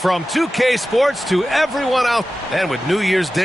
From 2K Sports to everyone out, and with New Year's Day.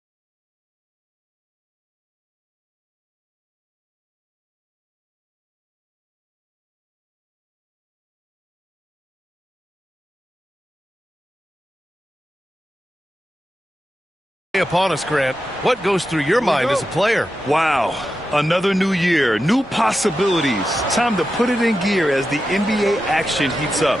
Upon us, Grant, what goes through your mind as a player? Wow, another new year, new possibilities. Time to put it in gear as the NBA action heats up.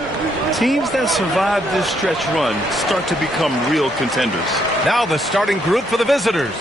Teams that survive this stretch run start to become real contenders. Now the starting group for the visitors.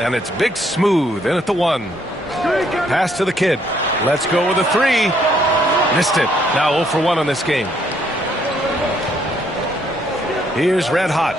And it's Big Smooth in at the 1. Pass to the kid. Let's go with a 3. Missed it. Now 0 for 1 on this game. Here's Red Hot.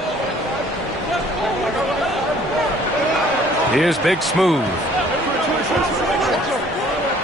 Here's Big Smooth.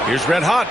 Here's Red Hot.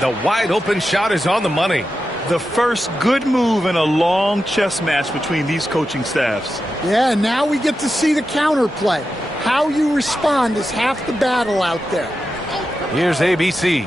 The wide open shot is on the money. The first good move in a long chess match between these coaching staffs. Yeah, now we get to see the counterplay. How you respond is half the battle out there. Here's ABC.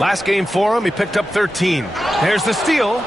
Last game for him, he picked up 13. There's the steal.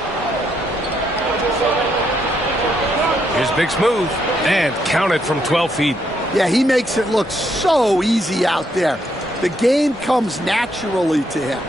Here's Big Smooth. And counted from 12 feet. Yeah, he makes it look so easy out there. The game comes naturally to him.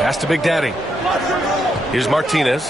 Pass to Big Daddy. Here's Martinez.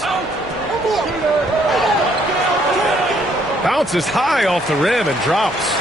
Bounces high off the rim and drops.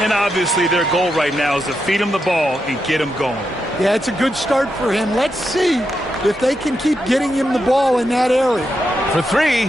And obviously their goal right now is to feed him the ball and get him going. Yeah, it's a good start for him. Let's see if they can keep getting him the ball in that area. For 3, he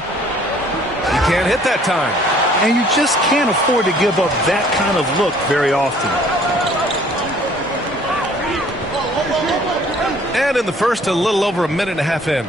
can't hit that time. And you just can't afford to give up that kind of look very often. And in the first, a little over a minute and a half in.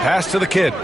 Pass to the kid.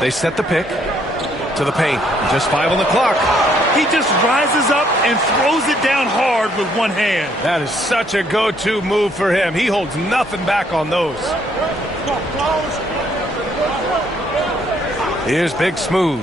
They set the pick to the paint. Just 5 on the clock. He just rises up and throws it down hard with one hand. That is such a go-to move for him. He holds nothing back on those. Here's Big Smooth.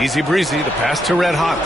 Easy breezy, the pass to Red Hot.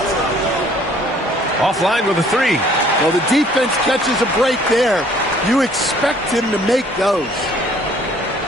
Offline with a 3. Well, the defense catches a break there. You expect him to make those.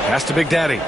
Pass to Big Daddy.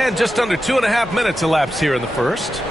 And just under 2.5 minutes elapsed here in the first.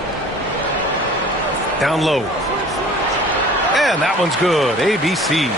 Down low. And that one's good. ABC.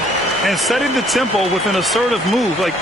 And setting the tempo with an assertive move. Like,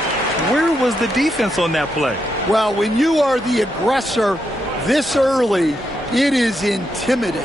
where was the defense on that play? Well, when you are the aggressor this early, it is intimidating.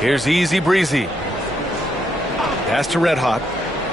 Here's Easy Breezy. Pass to Red Hot.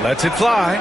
Lets it fly.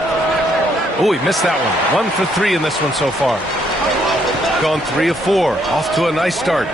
Oh, he missed that one. 1 for 3 in this one so far. Gone 3 of 4. Off to a nice start.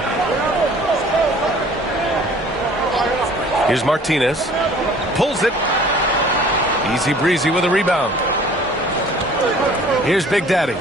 Here's Martinez. Pulls it. Easy breezy with a rebound. Here's Big Daddy.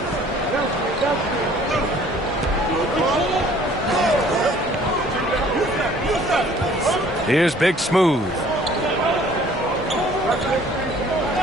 Here's Big Smooth.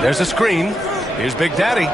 There's a screen. Here's Big Daddy.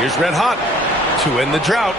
Here's Red Hot to end the drought.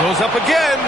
Goes up again.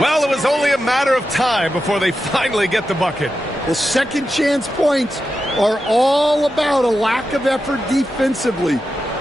Well, it was only a matter of time before they finally get the bucket. Well, second chance points are all about a lack of effort defensively.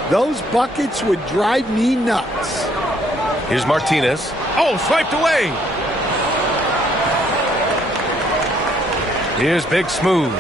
Those buckets would drive me nuts. Here's Martinez. Oh, swiped away. Here's Big Smooth.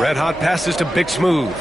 Red Hot passes to Big Smooth.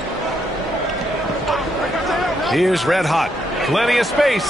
Here's Red Hot. Plenty of space.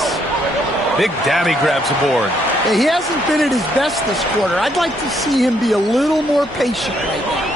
Big Daddy grabs a board. He hasn't been at his best this quarter. I'd like to see him be a little more patient right now.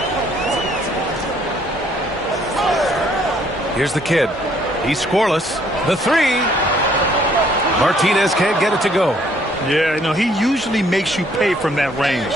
Here's the kid. He's scoreless. The three. Martinez can't get it to go. Yeah, you know, he usually makes you pay from that range.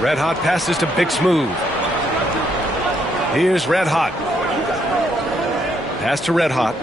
Red Hot passes to Big Smooth. Here's Red Hot. Pass to Red Hot.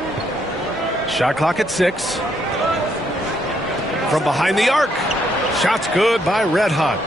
Shot clock at 6. From behind the arc. Shot's good by Red Hot.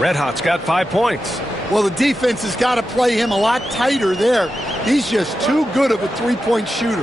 Red Hot's got 5 points. Well, the defense has got to play him a lot tighter there. He's just too good of a three-point shooter.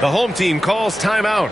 The home team calls timeout.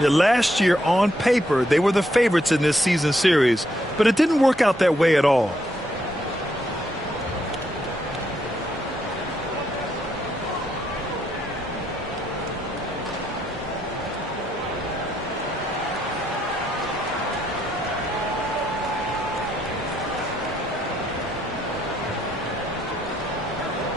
Yeah, last year, on paper, they were the favorites in this season series, but it didn't work out that way at all.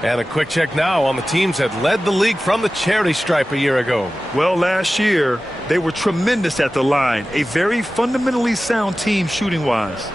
And a quick check now on the teams that led the league from the charity stripe a year ago. Well, last year, they were tremendous at the line. A very fundamentally sound team shooting-wise.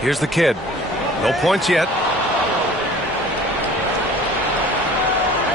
Here's the kid. No points yet.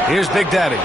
Here's Big Daddy.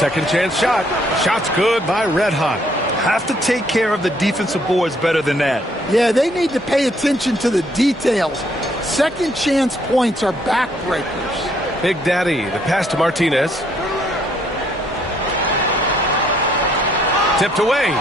Second chance shot. Shot's good by Red Hot. Have to take care of the defensive boards better than that. Yeah, they need to pay attention to the details. Second chance points are backbreakers. Big Daddy, the pass to Martinez. Tipped away.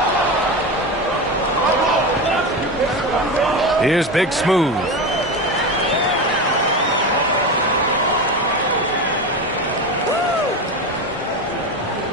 Here's Big Smooth.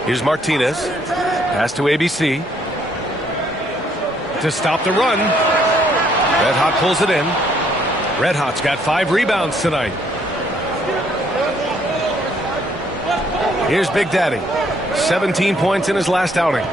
Here's Martinez. Pass to ABC. To stop the run. Red Hot pulls it in. Red Hot's got 5 rebounds tonight. Here's Big Daddy. 17 points in his last outing.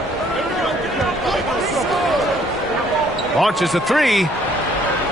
Launches a 3.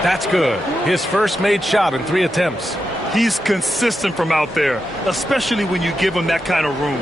That's good. His first made shot in 3 attempts. He's consistent from out there, especially when you give him that kind of room.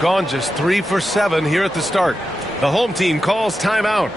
Gone just 3 for 7 here at the start. The home team calls timeout.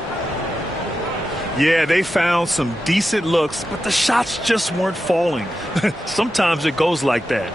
Yeah, they found some decent looks, but the shots just weren't falling. Sometimes it goes like that.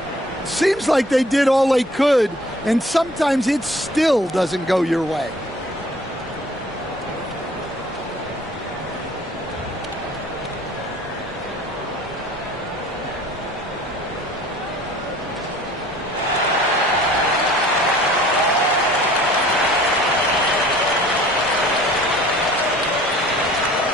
Seems like they did all they could, and sometimes it still doesn't go your way.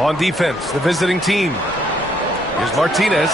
On defense, the visiting team. Here's Martinez.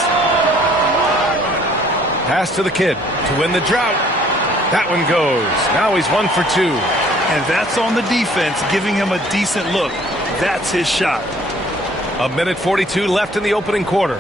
Pass to the kid to win the drought. That one goes. Now he's 1 for 2. And that's on the defense, giving him a decent look. That's his shot. 1:42 left in the opening quarter.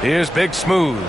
Here's Big Smooth.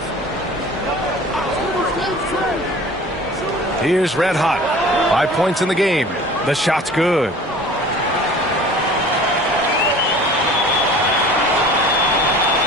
Here's Red Hot. 5 points in the game. The shot's good.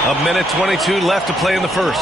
A 1:22 left to play in the first.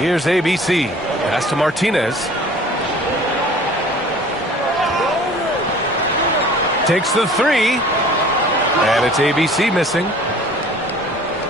Here's ABC. Pass to Martinez. Takes the three. And it's ABC missing.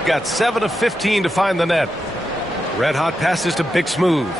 Got 7 of 15 to find the net. Red Hot passes to Big Smooth.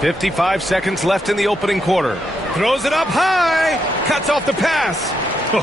.55 seconds left in the opening quarter. Throws it up high. Cuts off the pass.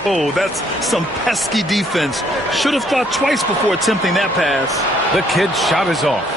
Oh, that's some pesky defense. Should have thought twice before attempting that pass. The kid's shot is off.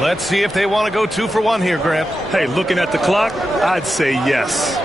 Let's see if they want to go 2 for 1 here, Grant. Hey, looking at the clock, I'd say yes.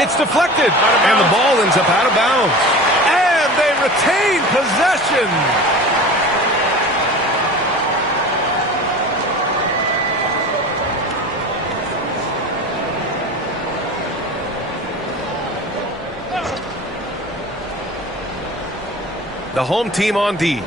It's deflected, and the ball ends up out of bounds. And they retain possession. The home team on D.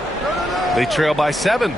They trail by 7.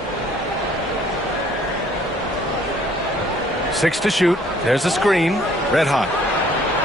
6 to shoot. There's a screen. Red Hot.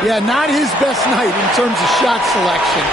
Yeah, not his best night in terms of shot selection.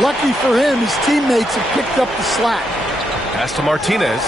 Lucky for him, his teammates have picked up the slack. Pass to Martinez.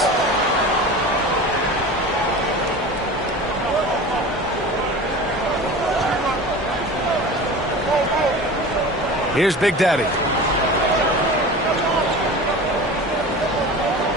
Here's Big Daddy.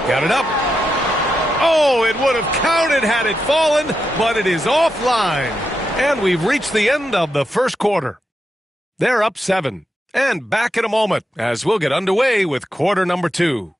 Got it up. Oh, it would have counted had it fallen, but it is offline. And we've reached the end of the first quarter. They're up 7. And back in a moment as we'll get underway with quarter number 2.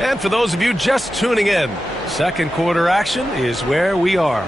And for those of you just tuning in, second quarter action is where we are.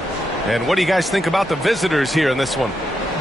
And what do you guys think about the visitors here in this one?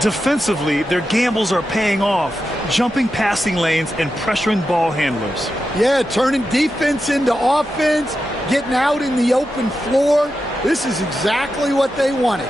Defensively, their gambles are paying off, jumping passing lanes and pressuring ball handlers. Yeah, turning defense into offense, getting out in the open floor. This is exactly what they wanted.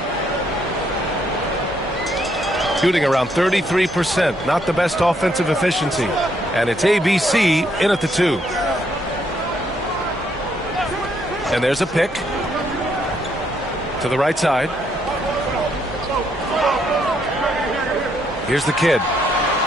Shooting around 33%, not the best offensive efficiency. And it's ABC in at the 2. And there's a pick to the right side. Here's the kid.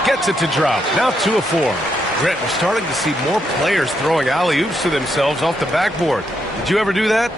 Gets it to drop. Now 2 of 4. Grant, we're starting to see more players throwing alley-oops to themselves off the backboard. Did you ever do that?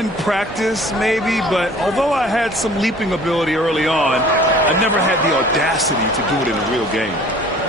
In practice, maybe. But although I had some leaping ability early on, I never had the audacity to do it in a real game.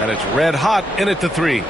And it's Red Hot in at the 3.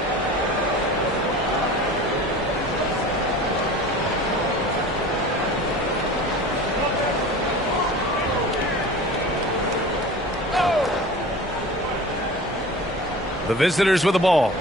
The visitors with the ball.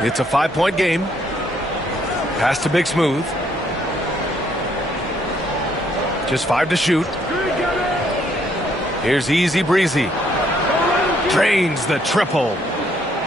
It's a 5-point game. Pass to Big Smooth. Just 5 to shoot. Here's Easy Breezy. Drains the triple.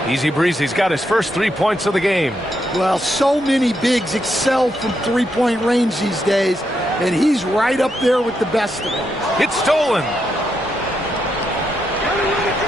Easy Breezy's got his first 3 points of the game. Well, so many bigs excel from three-point range these days, and he's right up there with the best of them. It's stolen.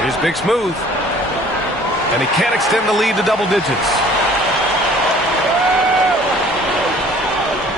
Here's Big Smooth. And he can't extend the lead to double digits.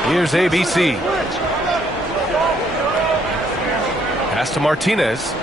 Here's ABC. Pass to Martinez.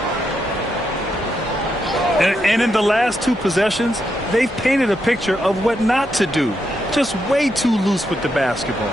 And in the last 2 possessions, they've painted a picture of what not to do. Just way too loose with the basketball.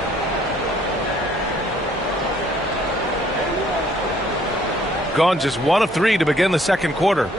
Gone just 1 of 3 to begin the second quarter.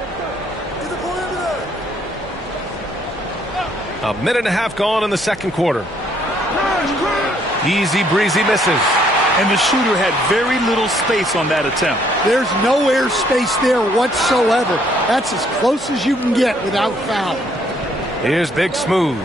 A minute and a half gone in the second quarter. Easy breezy misses. And the shooter had very little space on that attempt. There's no air space there whatsoever. That's as close as you can get without foul. Here's Big Smooth.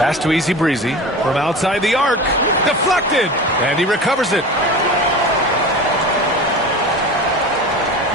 Pass to Easy Breezy from outside the arc. Deflected. And he recovers it.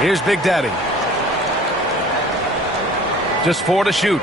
Here's Big Daddy. Just 4 to shoot.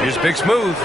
Here's Big Smooth.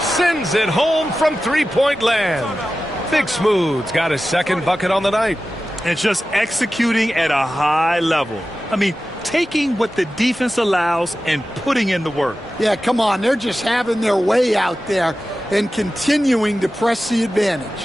Sends it home from three-point land. Big Smooth's got his second bucket on the night. And just executing at a high level. I mean, taking what the defense allows and putting in the work. Yeah, come on. They're just having their way out there and continuing to press the advantage.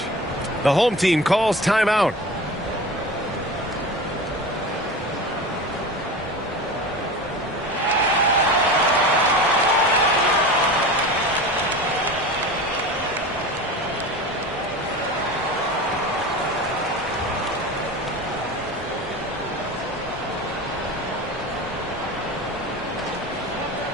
The home team calls timeout.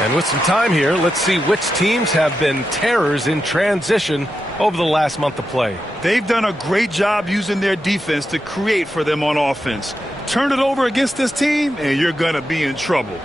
And with some time here, let's see which teams have been terrors in transition over the last month of play. They've done a great job using their defense to create for them on offense. Turn it over against this team, and you're going to be in trouble.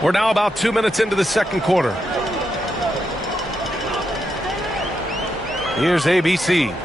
We're now about 2 minutes into the second quarter. Here's ABC.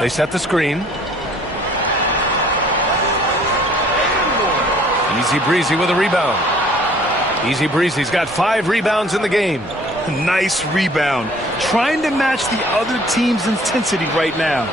They set the screen. Easy Breezy with a rebound. Easy Breezy's got 5 rebounds in the game. Nice rebound. Trying to match the other team's intensity right now.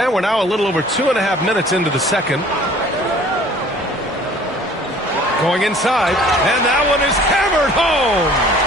And we're now a little over 2.5 minutes into the second. Going inside, and that one is hammered home.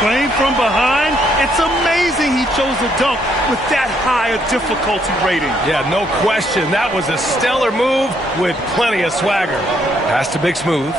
Playing from behind, it's amazing he chose a dunk with that high a difficulty rating. Yeah, no question. That was a stellar move with plenty of swagger. Pass to Big Smooth.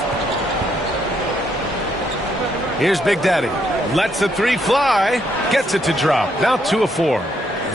Here's Big Daddy. Lets the 3 fly. Gets it to drop. Now 2 of 4.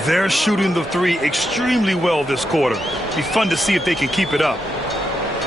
They're shooting the 3 extremely well this quarter. Be fun to see if they can keep it up.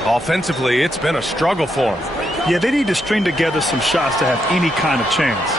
Offensively, it's been a struggle for them. Yeah, they need to string together some shots to have any kind of chance.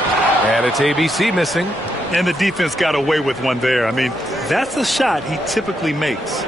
And it's ABC missing. And the defense got away with one there. I mean, that's a shot he typically makes.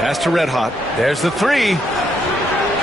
Pass to Red Hot. There's the 3.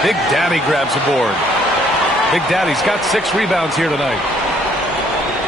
Big Daddy grabs the board. Big Daddy's got 6 rebounds here tonight.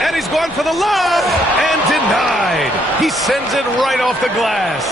And he's going for the lob and denied. He sends it right off the glass.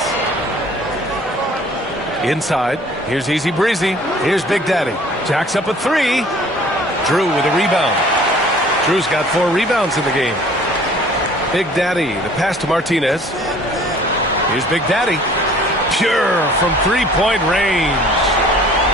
Inside, here's Easy Breezy. Here's Big Daddy. Jacks up a 3. Drew with a rebound. Drew's got 4 rebounds in the game. Big Daddy, the pass to Martinez. Here's Big Daddy. Pure from 3-point range.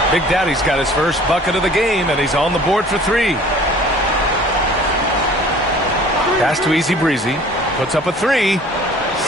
Big Daddy's got his first bucket of the game, and he's on the board for 3. Pass to Easy Breezy. Puts up a 3.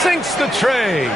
Sinks the tray.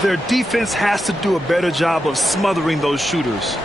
Their defense has to do a better job of smothering those shooters.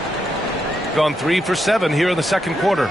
Gone 3 for 7 here in the second quarter.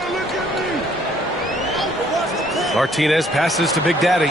Martinez passes to Big Daddy.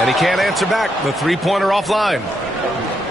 And he can't answer back. The 3-pointer offline.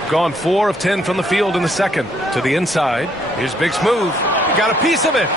Gone 4 of 10 from the field in the second. To the inside. Here's Big Smooth. He got a piece of it.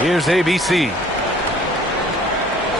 Here's ABC.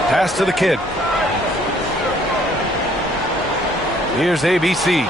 Pass to the kid. Here's ABC.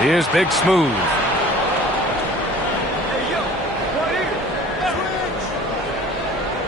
Here's Big Smooth.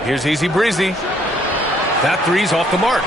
Here's Easy Breezy. That three's off the mark.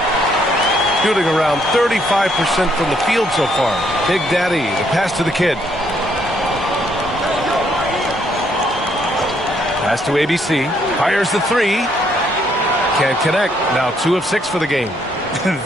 Shooting around 35% from the field so far. Big Daddy, the pass to the kid. Pass to ABC. Fires the three. Can't connect. Now 2 of 6 for the game.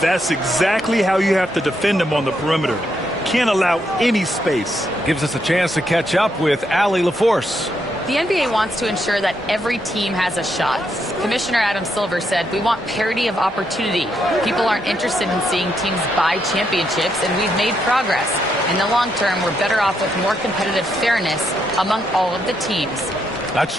That's exactly how you have to defend him on the perimeter. Can't allow any space. Gives us a chance to catch up with Allie LaForce. The NBA wants to ensure that every team has a shot. Commissioner Adam Silver said, "We want parity of opportunity. People aren't interested in seeing teams buy championships, and we've made progress. In the long term, we're better off with more competitive fairness among all of the teams." That's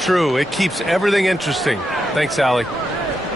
true. It keeps everything interesting. Thanks, Allie.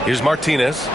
Here's Martinez.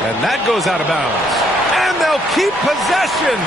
And that goes out of bounds. And they'll keep possession.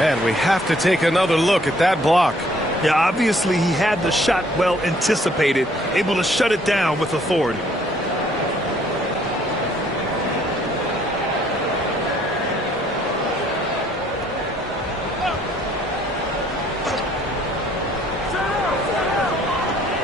And we have to take another look at that block. Yeah, obviously he had the shot well anticipated, able to shut it down with authority.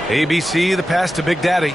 ABC, the pass to Big Daddy.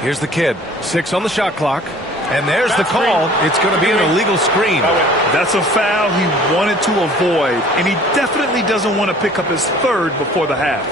Here's the kid. 6 on the shot clock. And there's the call. It's going to be an illegal screen. That's a foul he wanted to avoid, and he definitely doesn't want to pick up his third before the half.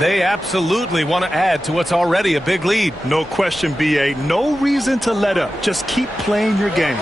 They absolutely want to add to what's already a big lead. No question, B.A. No reason to let up. Just keep playing your game.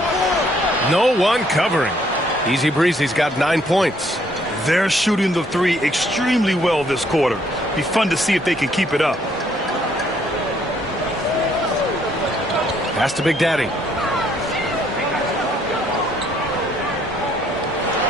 No one covering. Easy Breezy's got 9 points. They're shooting the three extremely well this quarter. Be fun to see if they can keep it up. Pass to Big Daddy.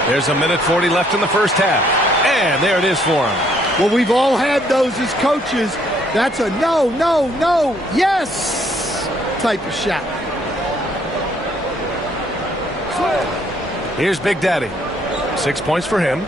There's 1:40 left in the first half. And there it is for him. Well, we've all had those as coaches. That's a no, no, no, yes type of shot. Here's Big Daddy. 6 points for him.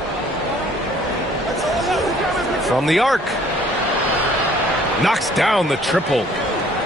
From the arc. Knocks down the triple.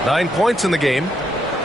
9 points in the game.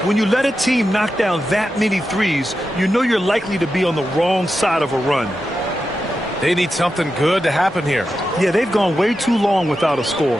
When you let a team knock down that many threes, you know you're likely to be on the wrong side of a run. They need something good to happen here. Yeah, they've gone way too long without a score.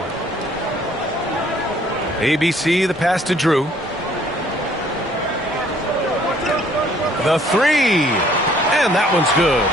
ABC, the pass to Drew. The three. And that one's good.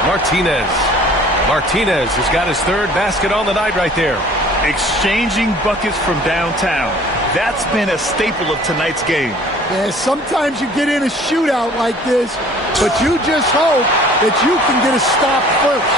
Martinez has got his third basket on the night right there. Exchanging buckets from downtown. That's been a staple of tonight's game. Yeah, sometimes you get in a shootout like this, but you just hope that you can get a stop first.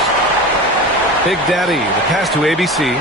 Big Daddy, the pass to ABC.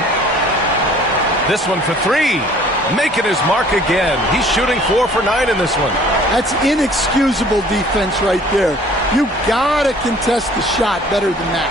This one for three. Making his mark again. He's shooting 4 for 9 in this one. That's inexcusable defense right there. You gotta contest the shot better than that.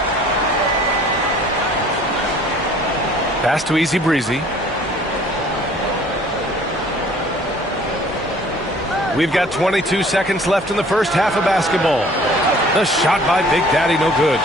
Pass to Easy Breezy. We've got 22 seconds left in the first half of basketball. The shot by Big Daddy, no good.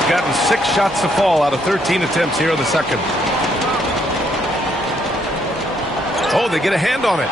He's gotten 6 shots to fall out of 13 attempts here in the second. Oh, they get a hand on it.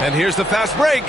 And here's the fast break.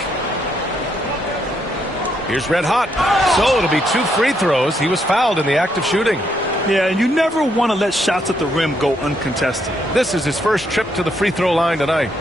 Here's Red Hot. So it'll be 2 free throws. He was fouled in the act of shooting. Yeah, and you never want to let shots at the rim go uncontested. This is his first trip to the free throw line tonight.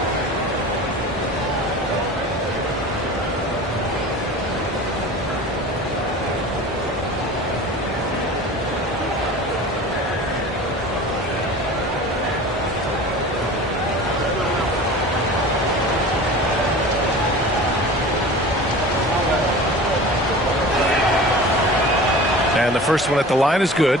And the first one at the line is good.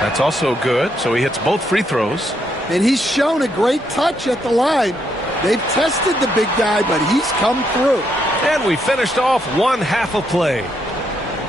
That's also good, so he hits both free throws. And he's shown a great touch at the line. They've tested the big guy, but he's come through. And we finished off one half of play.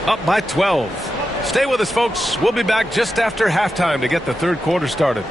Up by 12. Stay with us, folks. We'll be back just after halftime to get the third quarter started.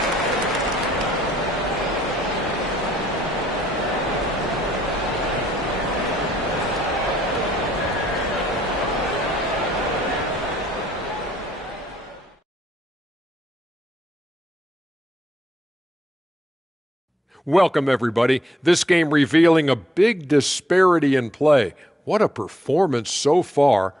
Welcome, everybody. This game revealing a big disparity in play. What a performance so far.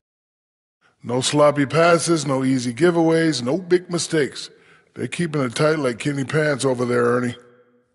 No sloppy passes, no easy giveaways, no big mistakes. They're keeping it tight like Kenny Pants over there, Ernie.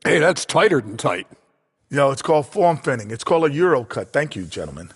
Hey, that's tighter than tight. It's called form fitting. It's called a Euro cut. Thank you, gentlemen.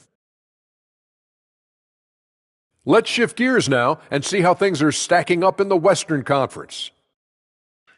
Let's shift gears now and see how things are stacking up in the Western Conference.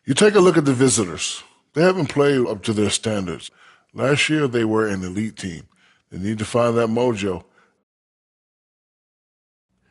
You take a look at the visitors. They haven't played up to their standards. Last year, they were an elite team. They need to find that mojo.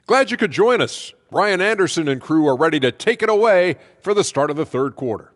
Glad you could join us. Ryan Anderson and crew are ready to take it away for the start of the third quarter.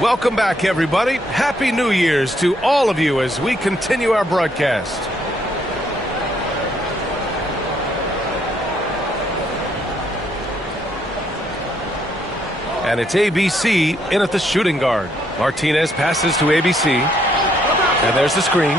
Welcome back, everybody. Happy New Year's to all of you as we continue our broadcast. And it's ABC in at the shooting guard. Martinez passes to ABC. And there's the screen.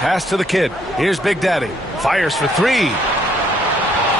Pass to the kid. Here's Big Daddy. Fires for three.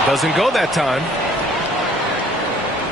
Doesn't go that time.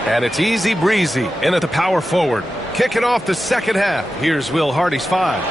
And it's easy breezy in at the power forward. Kicking off the second half. Here's Will Hardy's 5.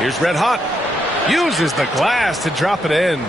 Here's Red Hot. Uses the glass to drop it in.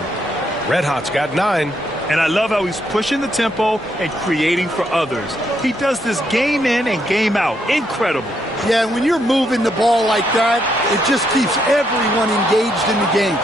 Red Hot's got 9. And I love how he's pushing the tempo and creating for others. He does this game in and game out. Incredible. Yeah, when you're moving the ball like that, it just keeps everyone engaged in the game.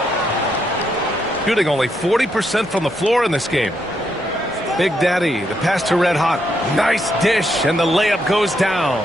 Shooting only 40% from the floor in this game. Big Daddy, the pass to Red Hot. Nice dish, and the layup goes down.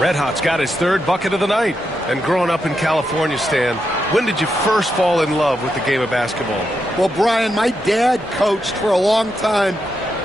Red Hot's got his third bucket of the night. And growing up in California, Stan, when did you first fall in love with the game of basketball? Well, Brian, my dad coached for a long time,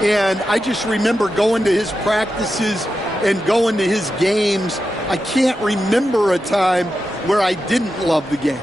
and I just remember going to his practices and going to his games. I can't remember a time where I didn't love the game.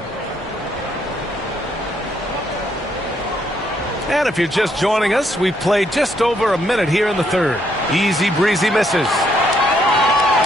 And if you're just joining us, we've played just over a minute here in the third. Easy breezy misses.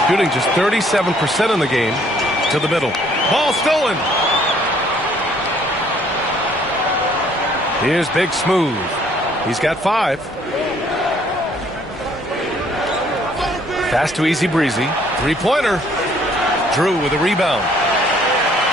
Shooting just 37% in the game. To the middle. Ball stolen. Here's Big Smooth. He's got 5. Pass to Easy Breezy. Three-pointer. Drew with a rebound.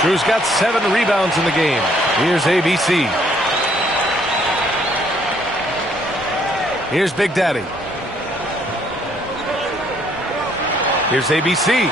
Drew's got 7 rebounds in the game. Here's ABC. Here's Big Daddy. Here's ABC.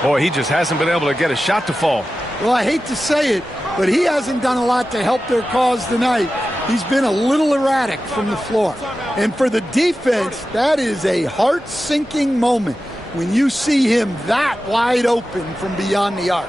Boy, he just hasn't been able to get a shot to fall. Well, I hate to say it, but he hasn't done a lot to help their cause tonight. He's been a little erratic from the floor. And for the defense, that is a heart-sinking moment when you see him that wide open from beyond the arc.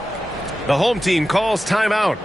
The home team calls timeout.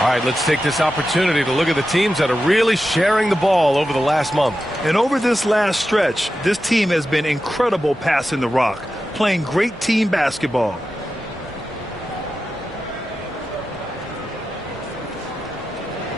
All right, let's take this opportunity to look at the teams that are really sharing the ball over the last month. And over this last stretch, this team has been incredible passing the rock, playing great team basketball.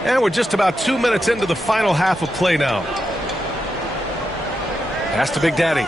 And we're just about 2 minutes into the final half of play now. Pass to Big Daddy.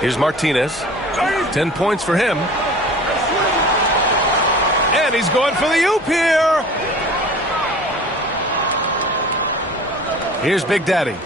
Here's Martinez. 10 points for him. And he's going for the oop here. Here's Big Daddy.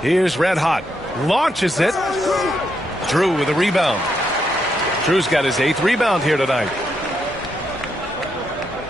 Here's Red Hot. Launches it. Drew with a rebound. Drew's got his 8th rebound here tonight.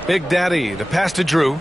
Big Daddy, the pass to Drew.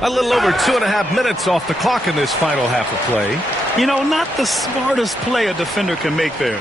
A little over 2.5 minutes off the clock in this final half of play. You know, not the smartest play a defender can make there.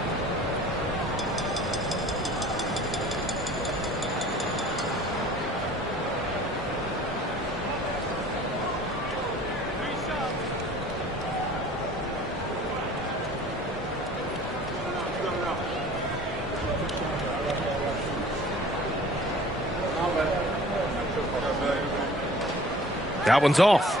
That one's off.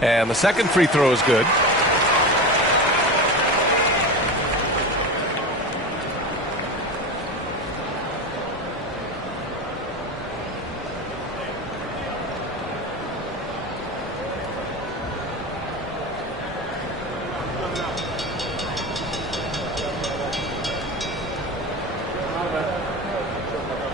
And the second free throw is good.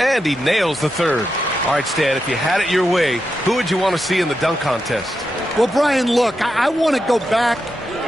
And he nails the third. All right, Stan, if you had it your way, who would you want to see in the dunk contest? Well, Brian, look, I want to go back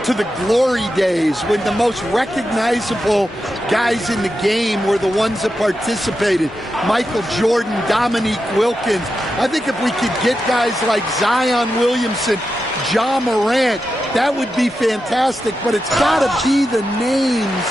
to the glory days when the most recognizable guys in the game were the ones that participated. Michael Jordan, Dominique Wilkins. I think if we could get guys like Zion Williamson, Ja Morant, that would be fantastic. But it's got to be the names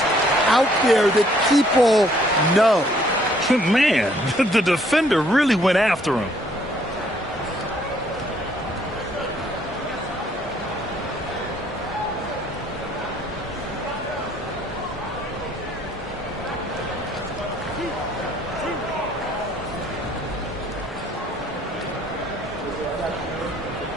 out there that people know. Man, the defender really went after him.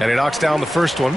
And he knocks down the first one.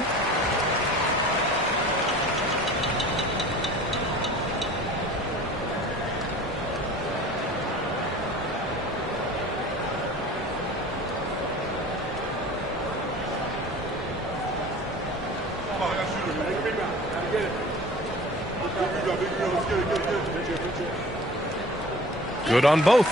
Good on both.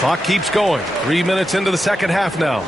Clock keeps going. 3 minutes into the second half now.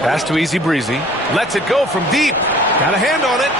Pass to Easy Breezy. Lets it go from deep. Got a hand on it.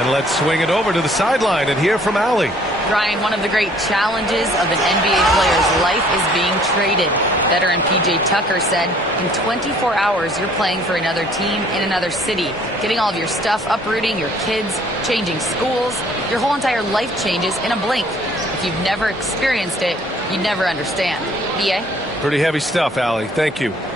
And let's swing it over to the sideline and hear from Allie. Brian, one of the great challenges of an NBA player's life is being traded. Veteran P.J. Tucker said, in 24 hours, you're playing for another team in another city, getting all of your stuff, uprooting your kids, changing schools. Your whole entire life changes in a blink. If you've never experienced it, you'd never understand. B.A.? Pretty heavy stuff, Allie. Thank you.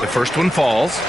The first one falls.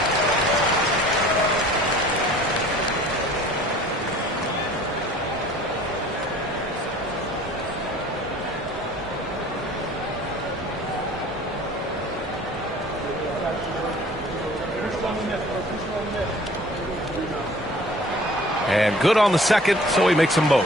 And good on the second, so he makes them both.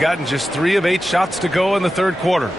Gotten just 3 of 8 shots to go in the third quarter.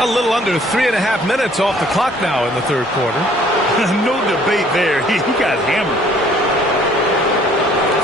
A little under 3.5 minutes off the clock now in the third quarter. No debate there. He got hammered.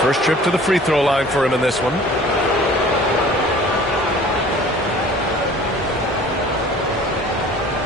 First trip to the free throw line for him in this one.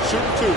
Shoot two.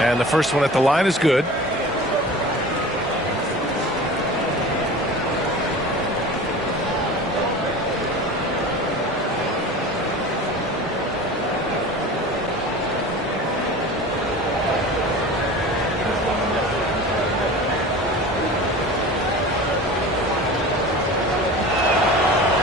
And the first one at the line is good.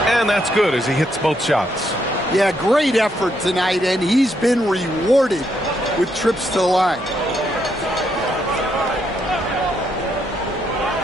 And that's good as he hits both shots. Yeah, great effort tonight, and he's been rewarded with trips to the line.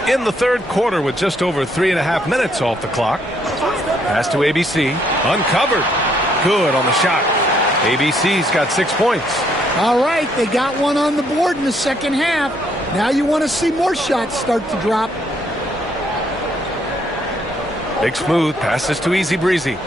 In the third quarter with just over 3.5 minutes off the clock. Pass to ABC. Uncovered. Good on the shot. ABC's got 6 points. All right, they got one on the board in the second half. Now you want to see more shots start to drop. Big Smooth passes to Easy Breezy.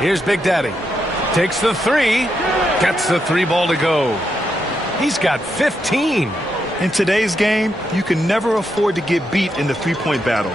Here's Big Daddy. Takes the three. Gets the three ball to go. He's got 15. In today's game, you can never afford to get beat in the three-point battle.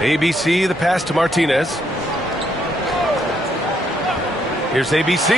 ABC, the pass to Martinez. Here's ABC.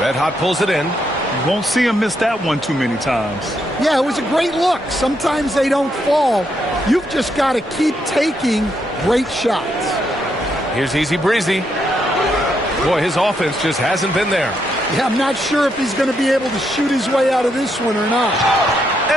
Red Hot pulls it in. You won't see him miss that one too many times. Yeah, it was a great look. Sometimes they don't fall. You've just got to keep taking great shots. Here's Easy Breezy. Boy, his offense just hasn't been there. Yeah, I'm not sure if he's going to be able to shoot his way out of this one or not.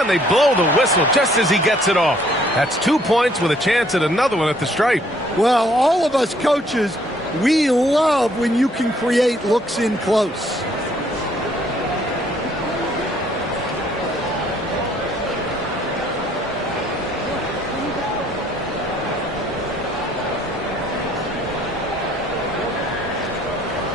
And they blow the whistle just as he gets it off. That's 2 points with a chance at another one at the stripe. Well, all of us coaches, we love when you can create looks in close.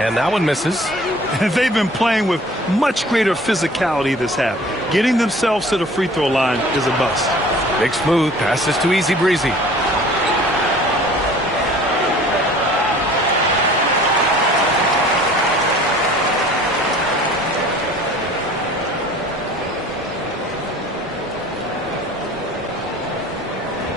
And that one misses. They've been playing with much greater physicality this half. Getting themselves to the free throw line is a bust. Big Smooth passes to Easy Breezy.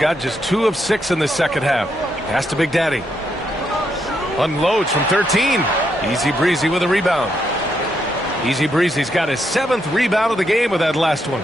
Got just 2 of 6 in the second half. Pass to Big Daddy. Unloads from 13. Easy Breezy with a rebound. Easy Breezy's got his 7th rebound of the game with that last one.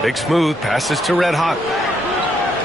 Big Smooth passes to Red Hot.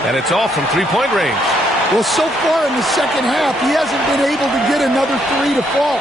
And it's all from three-point range. Well, so far in the second half, he hasn't been able to get another three to fall.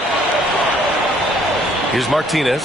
Here's Martinez.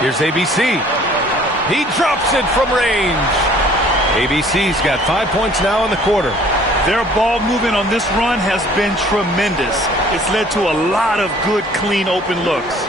Here's ABC. He drops it from range. ABC's got 5 points now in the quarter. Their ball movement on this run has been tremendous. It's led to a lot of good, clean, open looks.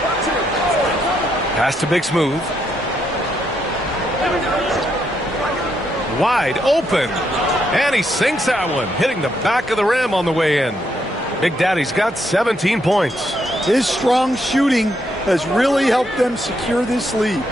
Pass to Big Smooth. Wide open. And he sinks that one, hitting the back of the rim on the way in. Big Daddy's got 17 points. His strong shooting has really helped them secure this lead.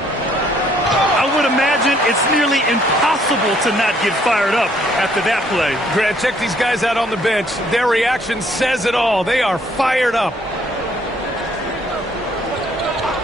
I would imagine it's nearly impossible to not get fired up after that play. Grant, check these guys out on the bench. Their reaction says it all. They are fired up.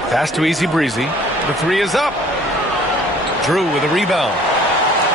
Pass to Easy Breezy. The three is up. Drew with a rebound.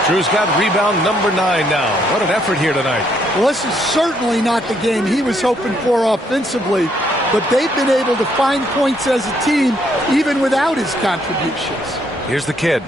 Drew's got rebound number 9 now. What an effort here tonight. Well, this is certainly not the game he was hoping for offensively, but they've been able to find points as a team even without his contributions. Here's the kid.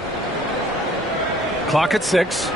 Clock at 6.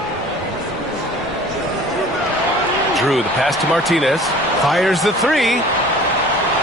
Drew, the pass to Martinez. Fires the three.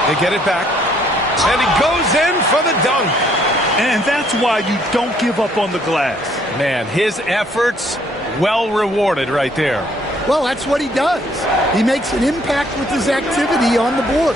They get it back. And he goes in for the dunk. And that's why you don't give up on the glass. Man, his efforts well rewarded right there. Well, that's what he does. He makes an impact with his activity on the board.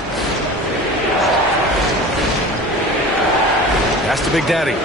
Pass to Big Daddy.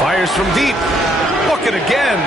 Fires from deep. Book it again.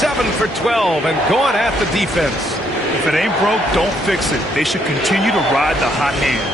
7 for 12 and going at the defense. If it ain't broke, don't fix it. They should continue to ride the hot hand.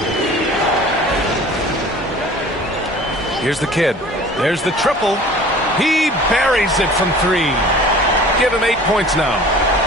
Here's the kid. There's the triple. He buries it from 3. Give him 8 points now.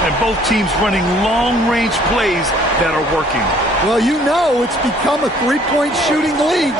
And both teams running long-range plays that are working. Well, you know it's become a three-point shooting league.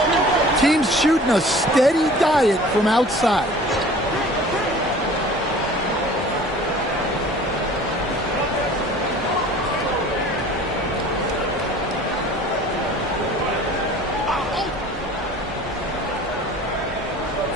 Teams shooting a steady diet from outside.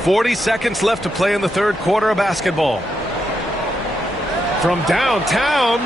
.40 left to play in the third quarter of basketball. From downtown,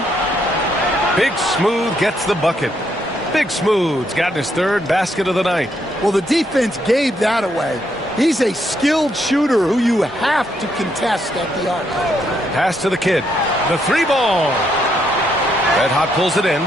Big Smooth gets the bucket. Big Smooth's gotten his third basket of the night. Well, the defense gave that away. He's a skilled shooter who you have to contest at the arc. Pass to the kid. The 3-ball. Red Hot pulls it in.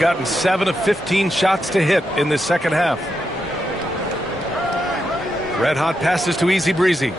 Gotten 7 of 15 shots to hit in this second half. Red Hot passes to Easy Breezy.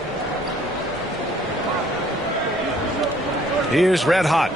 Here's Red Hot.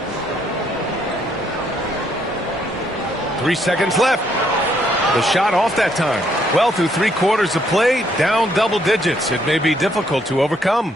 3 seconds left. The shot off that time. Well, through 3 quarters of play, down double digits. It may be difficult to overcome.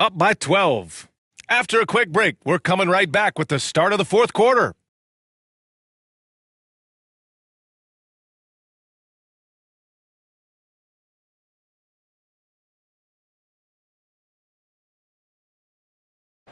Up by 12. After a quick break, we're coming right back with the start of the fourth quarter.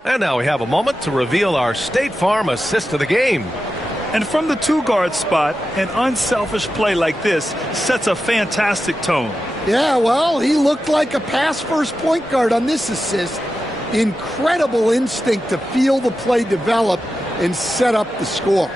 And now we have a moment to reveal our State Farm assist of the game. And from the 2-guard spot, an unselfish play like this sets a fantastic tone. Yeah, well, he looked like a pass-first point guard on this assist. Incredible instinct to feel the play develop and set up the score.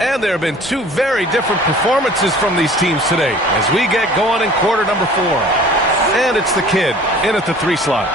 And there have been 2 very different performances from these teams today as we get going in quarter number 4. And it's the kid in at the 3 slot.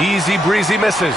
Easy Breezy misses.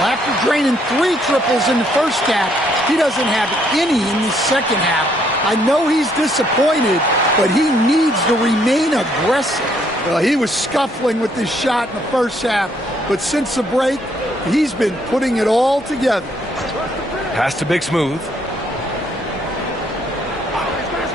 After draining 3 triples in the first half, he doesn't have any in the second half. I know he's disappointed, but he needs to remain aggressive. He was scuffling with this shot in the first half, but since the break, he's been putting it all together. Pass to Big Smooth.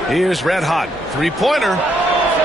Here's Red Hot. 3-pointer.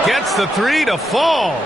Gets the 3 to fall.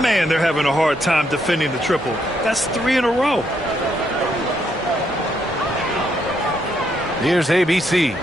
Man, they're having a hard time defending the triple. That's 3 in a row. Here's ABC.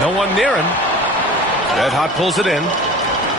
No one near him. Red Hot pulls it in.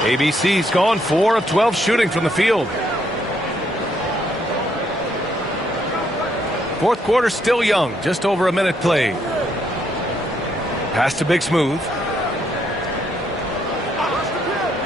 ABC's gone 4 of 12 shooting from the field. Fourth quarter still young, just over a minute played. Pass to Big Smooth.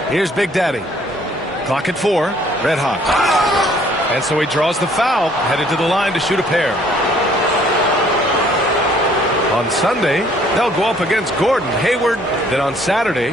Here's Big Daddy. Clock at 4. Red Hot. And so he draws the foul, headed to the line to shoot a pair. On Sunday, they'll go up against Gordon Hayward. Then on Saturday,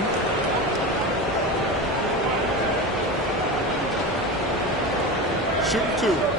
Shoot 2.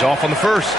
he's off on the first.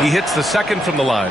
He hits the second from the line.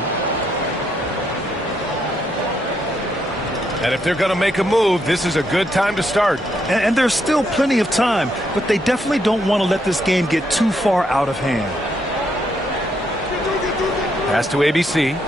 And if they're going to make a move, this is a good time to start. And there's still plenty of time, but they definitely don't want to let this game get too far out of hand. Pass to ABC.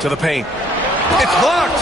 To the paint. It's blocked!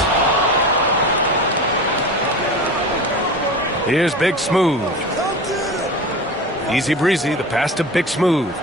Here's Big Smooth. Easy Breezy, the pass to Big Smooth.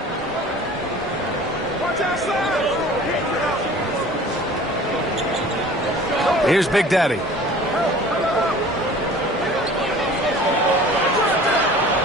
Here's Big Daddy.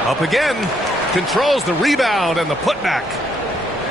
Up again. Controls the rebound and the putback.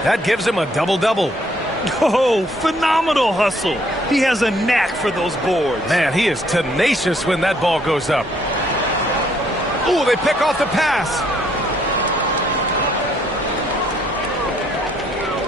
That gives him a double-double. Oh, phenomenal hustle. He has a knack for those boards. Man, he is tenacious when that ball goes up. Ooh, they pick off the pass.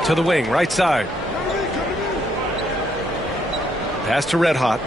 To the wing, right side. Pass to Red Hot.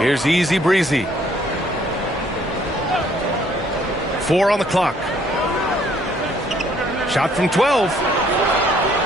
Here's Easy Breezy. 4 on the clock. Shot from 12.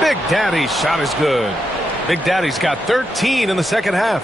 Big Daddy's shot is good. Big Daddy's got 13 in the second half.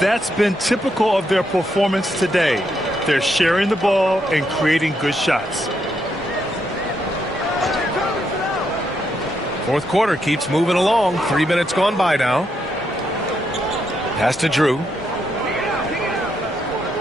That's been typical of their performance today. They're sharing the ball and creating good shots. Fourth quarter keeps moving along. 3 minutes gone by now. Pass to Drew.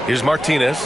Here's Martinez.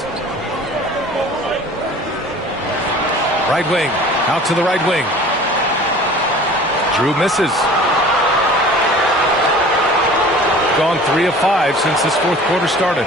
Right wing. Out to the right wing. Drew misses. Gone 3 of 5 since this fourth quarter started.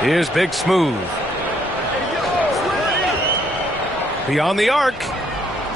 Here's Big Smooth. Beyond the arc.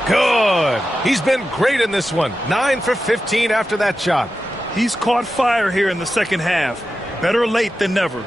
Good. He's been great in this one. 9 for 15 after that shot. He's caught fire here in the second half. Better late than never.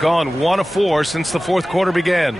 Gone 1 of 4 since the fourth quarter began.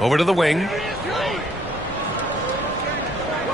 Over to the wing.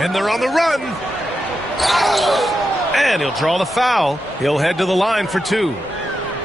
And they're on the run. And he'll draw the foul. He'll head to the line for 2.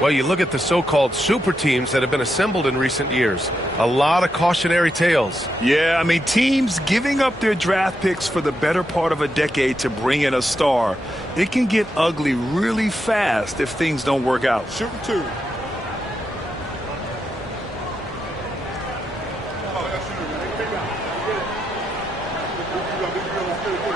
Well, you look at the so-called super teams that have been assembled in recent years. A lot of cautionary tales. Yeah, I mean, teams giving up their draft picks for the better part of a decade to bring in a star. It can get ugly really fast if things don't work out. Shoot 2.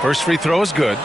First free throw is good.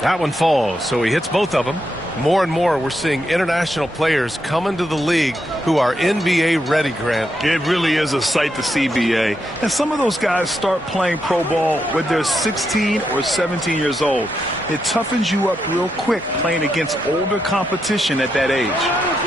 That one falls, so he hits both of them. More and more, we're seeing international players come into the league who are NBA ready, Grant. It really is a sight to see, BA. And some of those guys start playing pro ball when they're 16 or 17 years old. It toughens you up real quick playing against older competition at that age.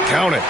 Count it.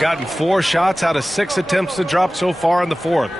Gotten 4 shots out of 6 attempts to drop so far in the fourth.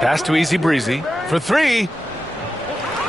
Pass to Easy Breezy for 3.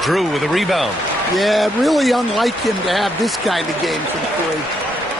Drew with a rebound. Yeah, really unlike him to have this kind of game from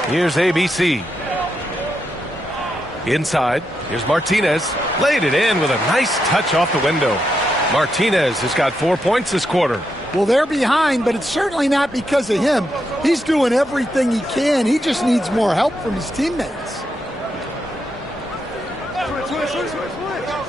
3. Here's ABC. Inside. Here's Martinez. Laid it in with a nice touch off the window. Martinez has got 4 points this quarter. Well, they're behind, but it's certainly not because of him. He's doing everything he can. He just needs more help from his teammates.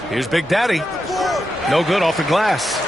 Here's Big Daddy. No good off the glass.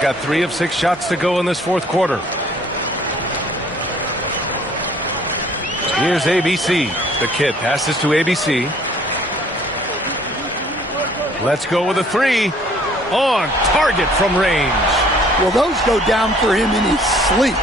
Got 3 of 6 shots to go in this fourth quarter. Here's ABC. The kid passes to ABC. Let's go with a 3. On target from range. Well, those go down for him in his sleep.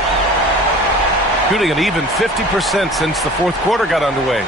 Shooting an even 50% since the fourth quarter got underway.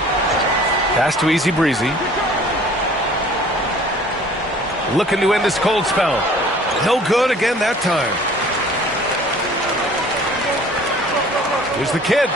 Pass to Easy Breezy. Looking to end this cold spell. No good again that time. Here's the kid.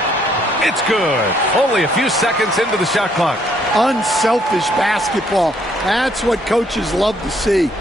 It's good. Only a few seconds into the shot clock. Unselfish basketball. That's what coaches love to see.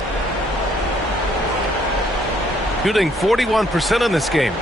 Shooting 41% in this game.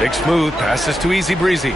Big Smooth passes to Easy Breezy.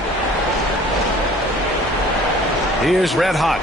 Here's Red Hot.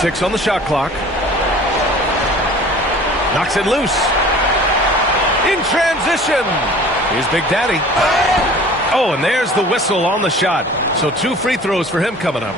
6 on the shot clock. Knocks it loose. In transition. Here's Big Daddy. Oh, and there's the whistle on the shot. So 2 free throws for him coming up.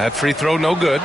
That free throw no good.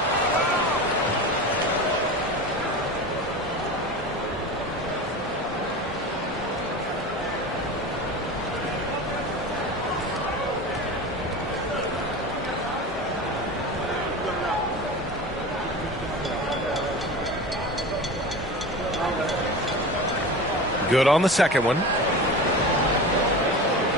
Good on the second one.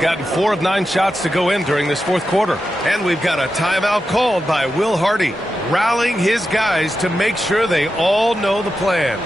Gotten 4 of 9 shots to go in during this fourth quarter. And we've got a timeout called by Will Hardy, rallying his guys to make sure they all know the plan.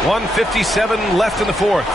.157 left in the fourth.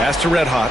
Pass to Red Hot.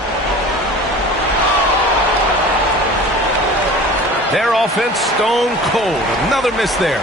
Their offense stone cold. Another miss there.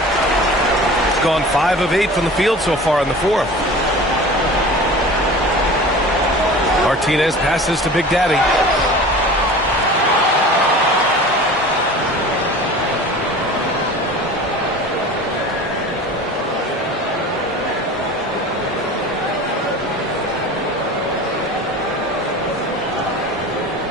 It's gone 5 of 8 from the field so far in the fourth. Martinez passes to Big Daddy.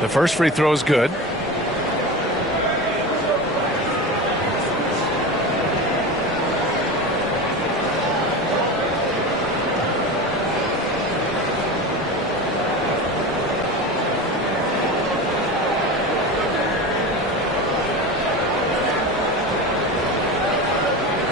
The first free throw is good.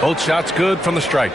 Both shots good from the stripe.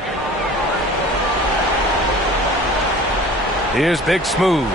Here's Big Smooth.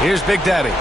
Here's Big Daddy.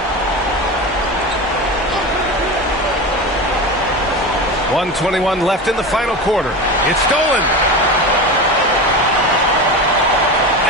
1:21 left in the final quarter. It's stolen.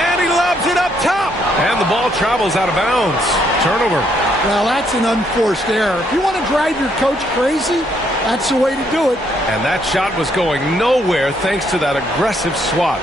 And he lobs it up top. And the ball travels out of bounds. Turnover. Well, that's an unforced error. If you want to drive your coach crazy, that's the way to do it. And that shot was going nowhere thanks to that aggressive swat.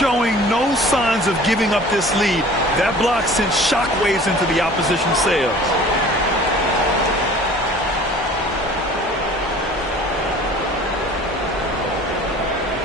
Showing no signs of giving up this lead. That block sent shockwaves into the opposition sails.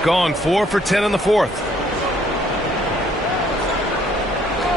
Gone 4 for 10 in the fourth.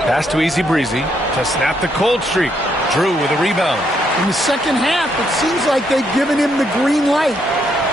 Pass to Easy Breezy to snap the cold streak. Drew with a rebound. In the second half, it seems like they've given him the green light.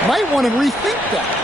Might want to rethink that.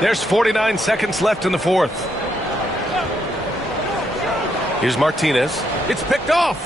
There's 49 seconds left in the fourth. Here's Martinez. It's picked off.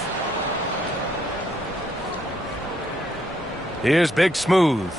Here's Big Smooth.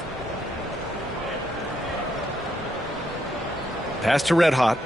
Pass to Red Hot.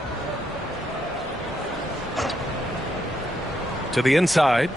To the inside.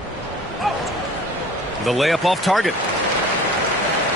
The layup off target.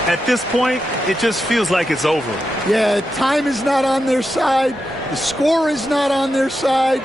At this point, it just feels like it's over. Yeah, time is not on their side. The score is not on their side.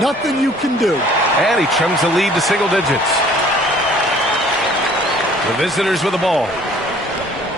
Nothing you can do. And he trims the lead to single digits. The visitors with the ball.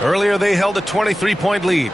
Earlier, they held a 23-point lead.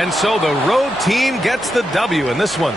And so the road team gets the W in this one.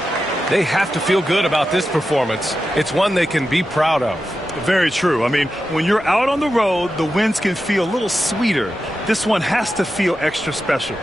They have to feel good about this performance. It's one they can be proud of. Very true. I mean, when you're out on the road, the wins can feel a little sweeter. This one has to feel extra special.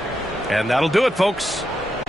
And that'll do it, folks.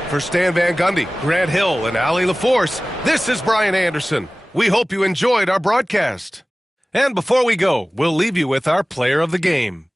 For Stan Van Gundy, Grant Hill, and Allie LaForce, this is Brian Anderson. We hope you enjoyed our broadcast. And before we go, we'll leave you with our player of the game.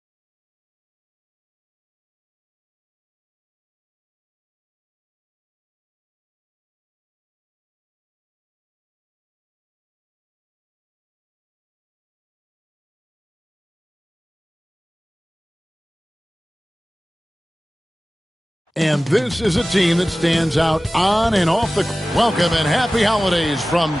And this is a team that stands out on and off the... Welcome and happy holidays from...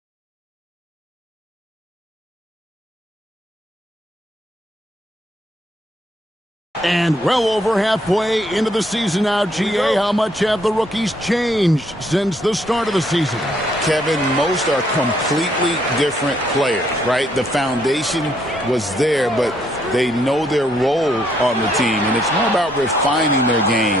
And well over halfway into the season now, GA, how much have the rookies changed since the start of the season? Kevin, most are completely different players, right? The foundation was there, but they know their role on the team, and it's more about refining their game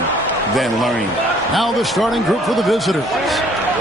than learning. Now the starting group for the visitors.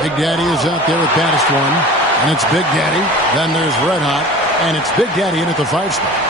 Big Daddy is out there with baddest one, and it's Big Daddy. Then there's Red Hot, and it's Big Daddy in at the 5 spot.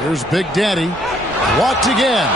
Here's Big Daddy. Walked again.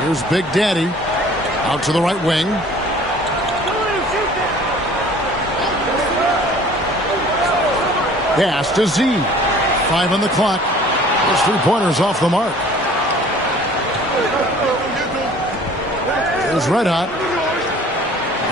Here's Big Daddy. Out to the right wing. Pass to Z. 5 on the clock. His 3-pointer's off the mark. Here's Red Hot.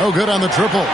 No good on the triple.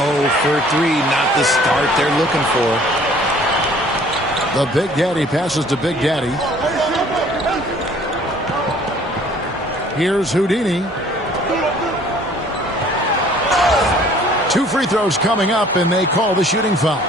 0 for 3, not the start they're looking for. The Big Daddy passes to Big Daddy. Here's Houdini. 2 free throws coming up, and they call the shooting foul.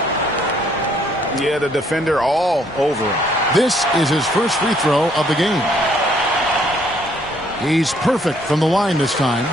Yeah, the defender all over him. This is his first free throw of the game. He's perfect from the line this time.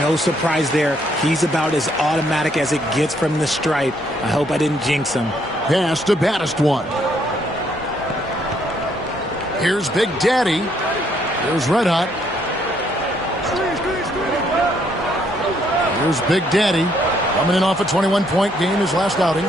No surprise there. He's about as automatic as it gets from the stripe. I hope I didn't jinx him. Pass to baddest one. Here's Big Daddy. Here's Red Hot. Here's Big Daddy. Coming in off a 21-point game his last outing.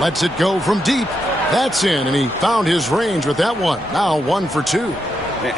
Lets it go from deep. That's in, and he found his range with that one. Now 1 for 2.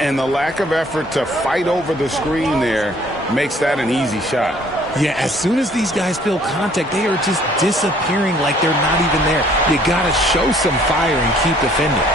And the lack of effort to fight over the screen there makes that an easy shot. Yeah, as soon as these guys feel contact, they are just disappearing like they're not even there. You got to show some fire and keep defending.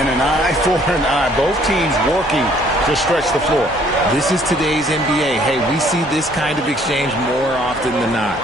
And an eye for an eye. Both teams working to stretch the floor. This is today's NBA. Hey, we see this kind of exchange more often than not.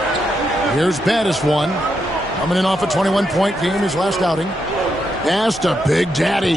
Here's Baddest one. Coming in off a 21-point game, his last outing. Pass to Big Daddy.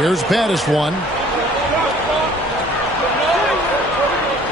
Here's Baddest one.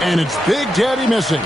And it's Big Daddy missing.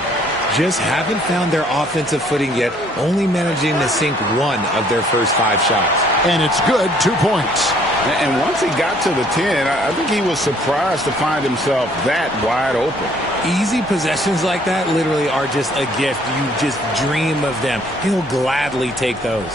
Just haven't found their offensive footing yet, only managing to sink one of their first 5 shots. And it's good, 2 points. And once he got to the 10, I think he was surprised to find himself that wide open. Easy possessions like that literally are just a gift. You just dream of them. He'll gladly take those.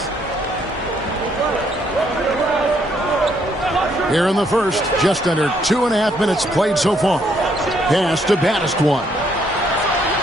Here in the first, just under 2.5 minutes played so far. Pass to Baddest one.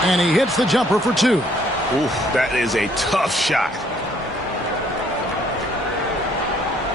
And he hits the jumper for 2. Oof, that is a tough shot.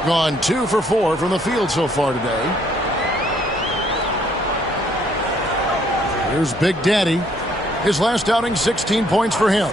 Gone 2 for 4 from the field so far today. Here's Big Daddy. His last outing, 16 points for him.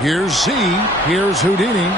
Here's Z. Here's Houdini.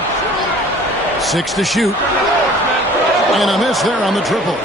6 to shoot. And a miss there on the triple.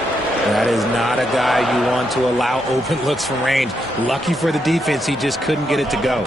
That is not a guy you want to allow open looks from range. Lucky for the defense, he just couldn't get it to go.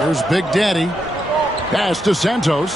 Here's Big Daddy. Pass to Santos.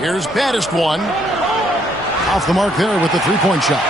Here's Baddest one. Off the mark there with the 3-point shot.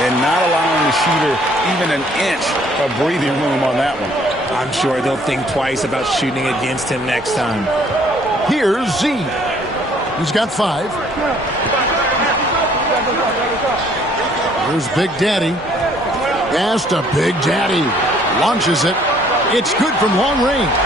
And not allowing the shooter even an inch of breathing room on that one. I'm sure they'll think twice about shooting against him next time. Here's Z. He's got 5. Here's Big Daddy. Pass to Big Daddy. Launches it. It's good from long range.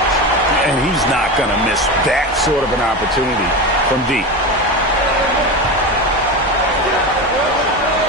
And he's not going to miss that sort of an opportunity from deep.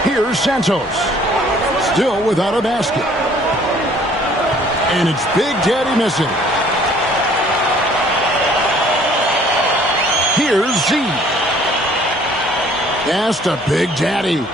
Here's Santos. Still without a basket. And it's Big Daddy missing. Here's Z. Pass to Big Daddy.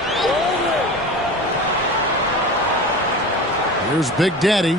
Here's Big Daddy.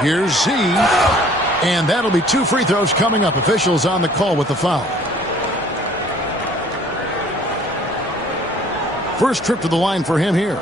Here's Z. And that'll be 2 free throws coming up. Officials on the call with the foul. First trip to the line for him here.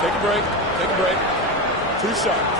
Take a break. Take a break. 2 shots.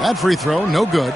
That free throw, no good.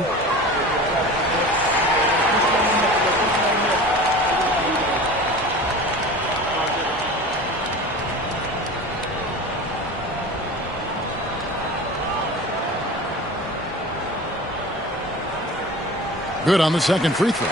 Good on the second free throw.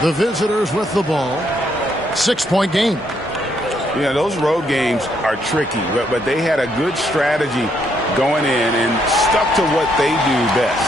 The visitors with the ball. 6-point game. Yeah, those road games are tricky, but they had a good strategy going in and stuck to what they do best.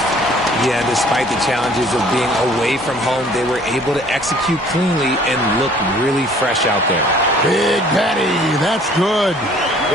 Yeah, despite the challenges of being away from home, they were able to execute cleanly and look really fresh out there. Big Daddy, that's good.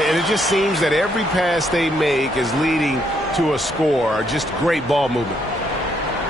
And it just seems that every pass they make is leading to a score. Just great ball movement.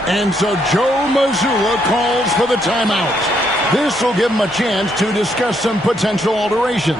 And so Joe Mazzulla calls for the timeout. This will give him a chance to discuss some potential alterations.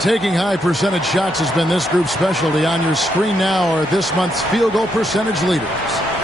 Taking high percentage shots has been this group's specialty. On your screen now are this month's field goal percentage leaders.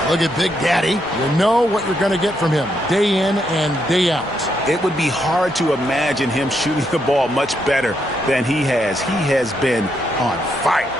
Look at Big Daddy. You know what you're going to get from him day in and day out. It would be hard to imagine him shooting the ball much better than he has. He has been on fire.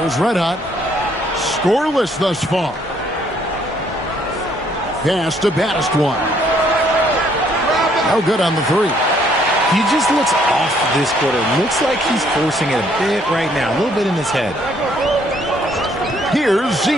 Here's Red Hot. Scoreless thus far. Pass to baddest one. No good on the three. He just looks off this quarter. Looks like he's forcing it a bit right now. A little bit in his head. Here's Z.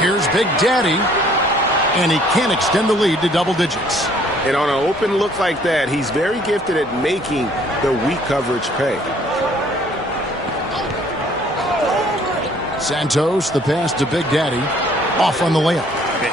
Here's Big Daddy. And he can't extend the lead to double digits. And on an open look like that, he's very gifted at making the weak coverage pay. Santos, the pass to Big Daddy. Off on the layup.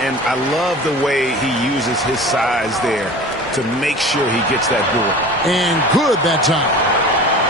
And I love the way he uses his size there to make sure he gets that board. And good that time.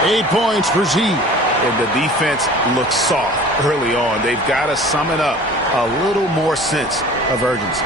8 points for Z. And the defense looks soft early on. They've got to sum it up a little more sense of urgency.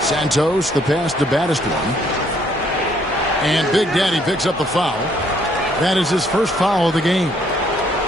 Santos, the pass to baddest one. And Big Daddy picks up the foul. That is his first foul of the game.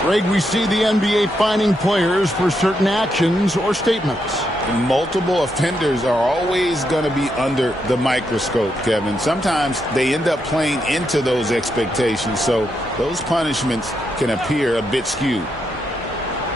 Greg, we see the NBA fining players for certain actions or statements. Multiple offenders are always going to be under the microscope, Kevin. Sometimes they end up playing into those expectations, so those punishments can appear a bit skewed.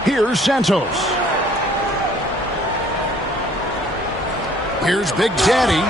Here's Santos. Here's Big Daddy.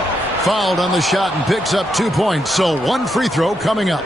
Fouled on the shot and picks up 2 points, so one free throw coming up.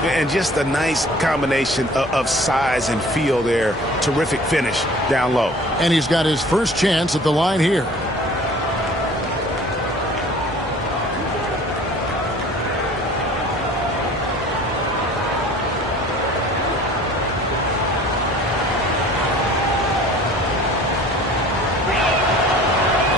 And just a nice combination of size and feel there. Terrific finish down low. And he's got his first chance at the line here.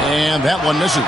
And that one misses.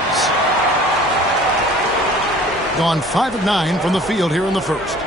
Gone 5 of 9 from the field here in the first.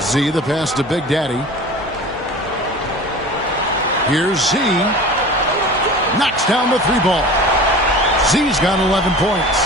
Z, the pass to Big Daddy. Here's Z. Knocks down the three ball. Z's got 11 points.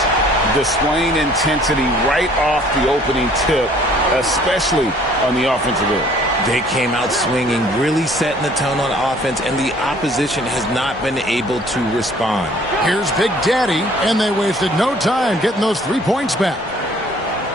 Displaying intensity right off the opening tip, especially on the offensive end. They came out swinging, really setting the tone on offense, and the opposition has not been able to respond. Here's Big Daddy, and they wasted no time getting those 3 points back.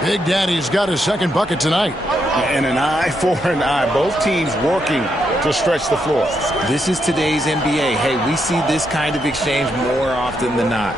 Big Daddy's got his second bucket tonight. And an eye for an eye. Both teams working to stretch the floor. This is today's NBA. Hey, we see this kind of exchange more often than not.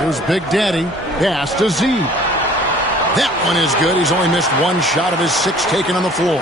Here's Big Daddy. Pass to Z. That one is good. He's only missed one shot of his 6 taken on the floor.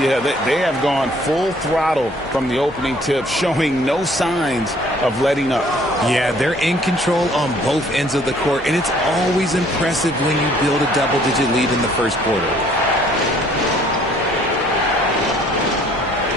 Yeah, they have gone full throttle from the opening tip, showing no signs of letting up. Yeah, they're in control on both ends of the court, and it's always impressive when you build a double-digit lead in the first quarter.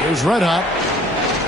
Here's Red Hot.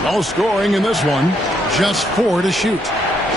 No scoring in this one. Just 4 to shoot.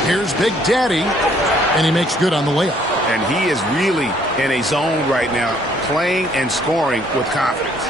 Here's Big Daddy, and he makes good on the layup. And he is really in a zone right now, playing and scoring with confidence.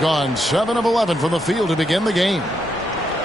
Gone 7 of 11 from the field to begin the game.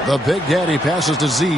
The Big Daddy passes to Z.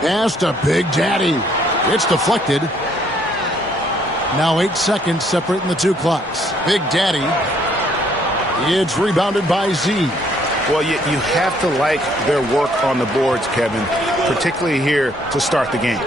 Pass to Big Daddy. It's deflected. Now 8 seconds separating the 2 clocks. Big Daddy. It's rebounded by Z. Well, you have to like their work on the boards, Kevin, particularly here to start the game.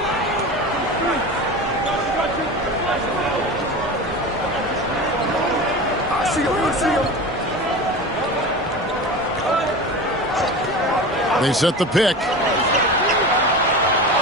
They set the pick.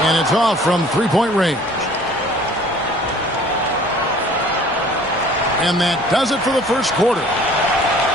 And it's off from 3-point range. And that does it for the first quarter.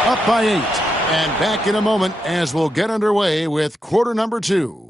Up by 8. And back in a moment as we'll get underway with quarter number 2.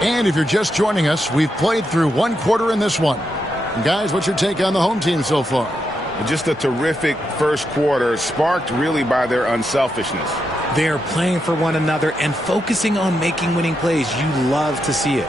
And if you're just joining us, we've played through 1 quarter in this one. Guys, what's your take on the home team so far? Just a terrific first quarter, sparked really by their unselfishness. They're playing for one another and focusing on making winning plays. You love to see it.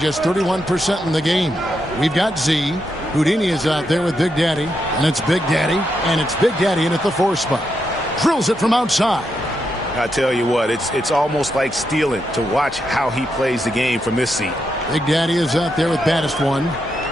Just 31% in the game. We've got Z. Houdini is out there with Big Daddy, and it's Big Daddy, and it's Big Daddy in at the 4 spot. Drills it from outside. I tell you what, it's almost like stealing to watch how he plays the game from this seat. Big Daddy is out there with baddest one.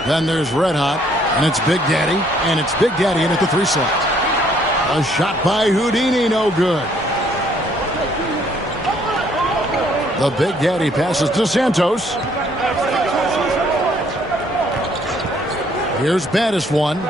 Then there's Red Hot, and it's Big Daddy, and it's Big Daddy in at the 3 slot. A shot by Houdini, no good. The Big Daddy passes to Santos. Here's baddest one.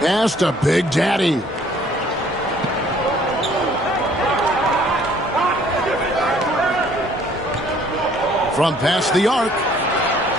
Pass to Big Daddy. From past the arc.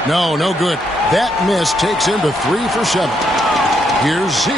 No good. That miss takes him to 3 for 7. Here's Z.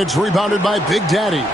It's rebounded by Big Daddy.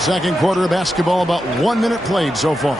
Second quarter of basketball, about 1 minute played so far.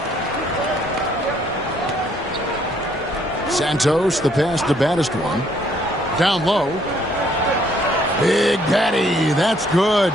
Santos, the pass to baddest one. Down low. Big Daddy, that's good.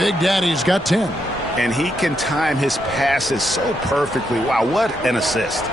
Big Daddy's got 10. And he can time his passes so perfectly. Wow, what an assist.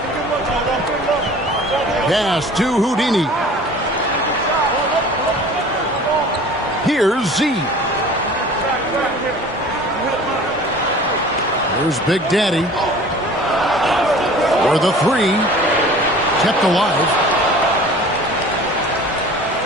Pass to Houdini. Here's Z. Here's Big Daddy. For the 3. Kept alive.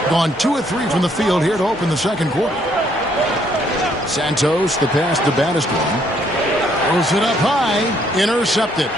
Gone 2 of 3 from the field here to open the second quarter. Santos, the pass to baddest one. Throws it up high. Intercepted.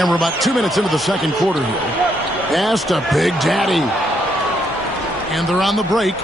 And we're about 2 minutes into the second quarter here. Pass to Big Daddy. And they're on the break.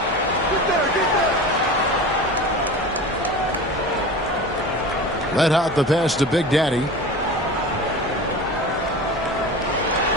Red Hot, the pass to Big Daddy.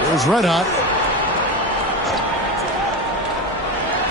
There's Red Hot.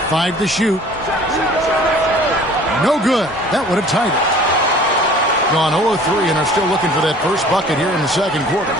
5 to shoot. No good. That would have tied it. Gone 0-3 and are still looking for that first bucket here in the second quarter.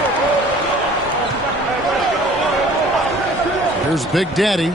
Here's Big Daddy.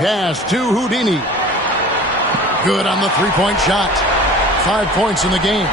Pass to Houdini. Good on the 3-point shot. 5 points in the game.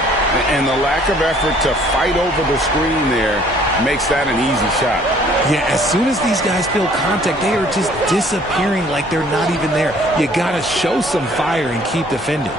And the lack of effort to fight over the screen there makes that an easy shot. Yeah, as soon as these guys feel contact, they are just disappearing like they're not even there. You got to show some fire and keep defending.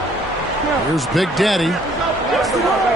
Here's Big Daddy.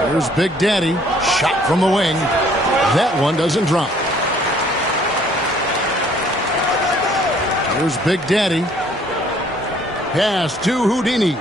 Here's Big Daddy. Shot from the wing. That one doesn't drop. Here's Big Daddy. Pass to Houdini.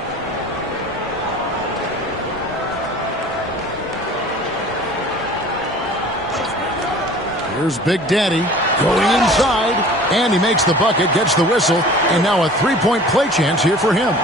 Here's Big Daddy going inside, and he makes the bucket, gets the whistle, and now a 3-point play chance here for him.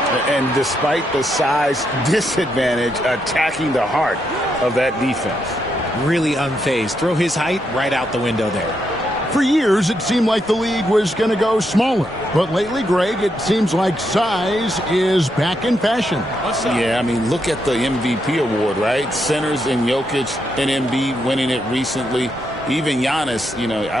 And despite the size disadvantage, attacking the heart of that defense. Really unfazed. Throw his height right out the window there. For years, it seemed like the league was going to go smaller. But lately, Greg, it seems like size is back in fashion. Yeah, I mean, look at the MVP award, right? Centers and Jokic and Embiid winning it recently. Even Giannis, I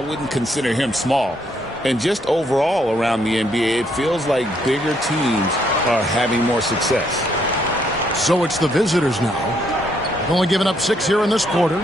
wouldn't consider him small. And just overall around the NBA, it feels like bigger teams are having more success. So it's the visitors now. They've only given up 6 here in this quarter.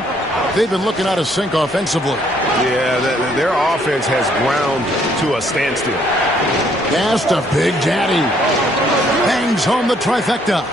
They've been looking out of sync offensively. Yeah, their offense has ground to a standstill. Pass to Big Daddy. Bangs home the trifecta.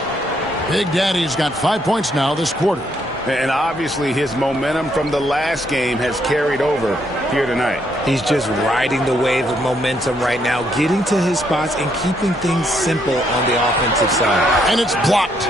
Big Daddy's got 5 points now this quarter. And obviously his momentum from the last game has carried over here tonight. He's just riding the wave of momentum right now, getting to his spots and keeping things simple on the offensive side. And it's blocked.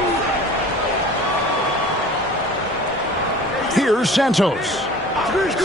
Here's Santos.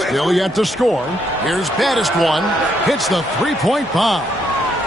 Still yet to score. Here's baddest one. Hits the 3-point bomb.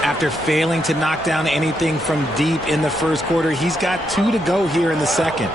After failing to knock down anything from deep in the first quarter, he's got 2 to go here in the second.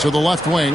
To the left wing.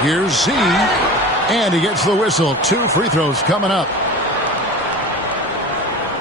Here's Z. And he gets the whistle. 2 free throws coming up.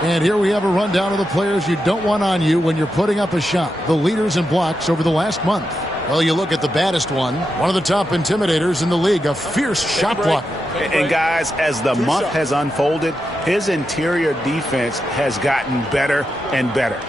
And here we have a rundown of the players you don't want on you when you're putting up a shot. The leaders in blocks over the last month. Well, you look at the baddest one of the top intimidators in the league, a fierce shot blocker. And guys, as the month has unfolded, his interior defense has gotten better and better.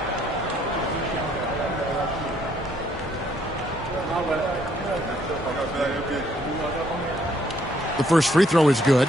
The first free throw is good.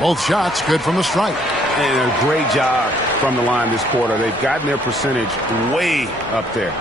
Both shots good from the stripe. And a great job from the line this quarter. They've gotten their percentage way up there.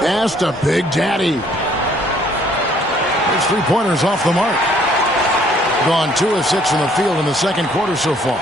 Pass to Big Daddy. His three-pointers off the mark. Gone 2 of 6 from the field in the second quarter so far.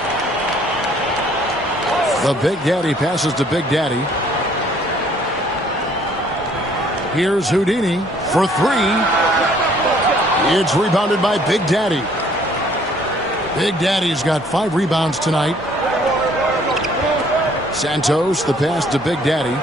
The Big Daddy passes to Big Daddy. Here's Houdini for 3. It's rebounded by Big Daddy. Big Daddy's got 5 rebounds tonight. Santos, the pass to Big Daddy.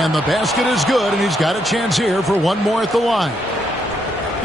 And the basket is good, and he's got a chance here for one more at the line.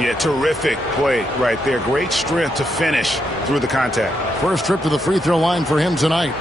Yeah, terrific play right there. Great strength to finish through the contact. First trip to the free throw line for him tonight.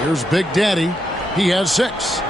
Here's Big Daddy. He has 6.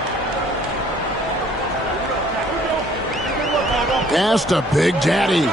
Pass to Big Daddy.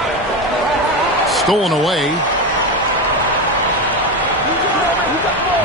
Stolen away.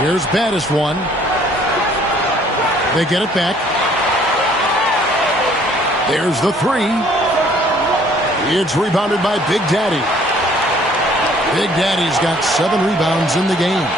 Here's baddest one. They get it back. There's the 3. It's rebounded by Big Daddy. Big Daddy's got 7 rebounds in the game.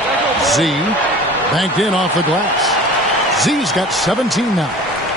Z banked in off the glass. Z's got 17 now.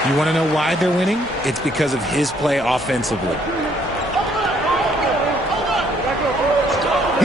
You want to know why they're winning? It's because of his play offensively.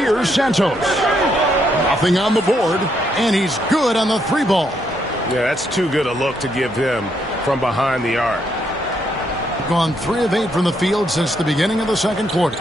Here's Santos. Nothing on the board, and he's good on the 3 ball. Yeah, that's too good a look to give him from behind the arc. Gone 3 of 8 from the field since the beginning of the second quarter.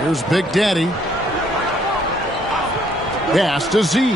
Here's Big Daddy. Pass to Z.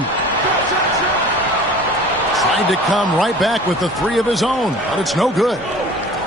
Tried to come right back with the 3 of his own, but it's no good.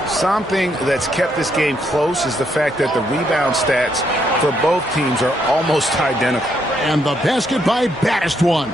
Something that's kept this game close is the fact that the rebound stats for both teams are almost identical. And the basket by baddest one.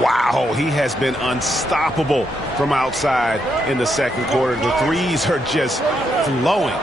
Wow, he has been unstoppable from outside in the second quarter. The threes are just flowing.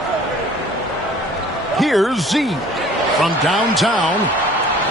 Here's Z from downtown.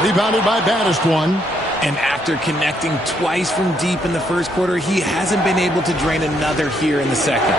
Rebounded by baddest one. And after connecting twice from deep in the first quarter, he hasn't been able to drain another here in the second.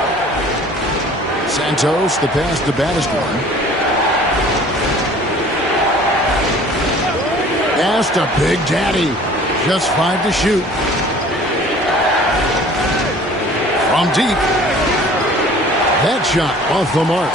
Santos, the pass to baddest one. Pass to Big Daddy. Just 5 to shoot. From deep. That shot off the mark.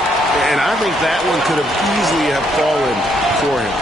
And I think that one could have easily have fallen for him.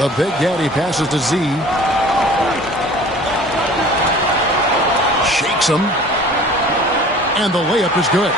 The Big Daddy passes to Z. Shakes him. And the layup is good.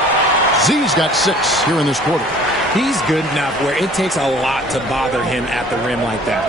Z's got 6 here in this quarter. He's good enough where it takes a lot to bother him at the rim like that.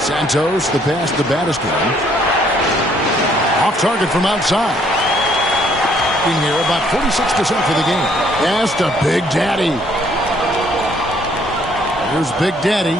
Santos, the pass to baddest one. Off target from outside. In here, about 46% for the game. Pass to Big Daddy. Here's Big Daddy.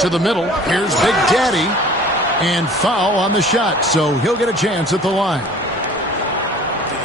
To the middle. Here's Big Daddy. And foul on the shot, so he'll get a chance at the line.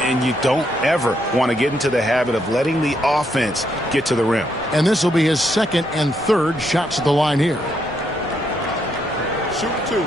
And you don't ever want to get into the habit of letting the offense get to the rim. And this will be his second and third shots at the line here. Shoot 2.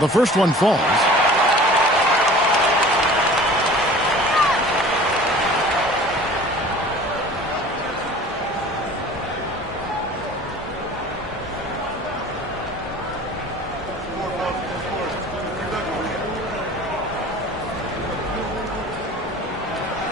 The first one falls.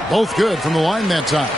Both good from the line that time.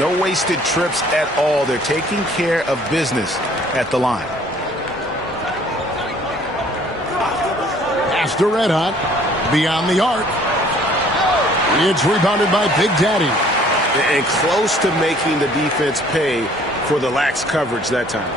No wasted trips at all. They're taking care of business at the line. Pass to Red Hot. Beyond the arc. It's rebounded by Big Daddy. And close to making the defense pay for the lax coverage that time.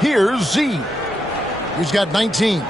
Here's Z. He's got 19.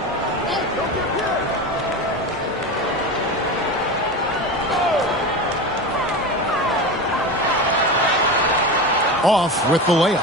Off with the layup.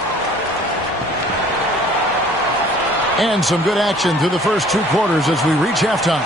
And some good action through the first 2 quarters as we reach halftime.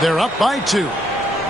They're up by 2.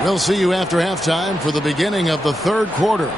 We'll see you after halftime for the beginning of the third quarter.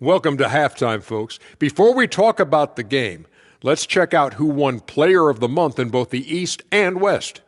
Welcome to halftime, folks. Before we talk about the game, let's check out who won Player of the Month in both the East and West.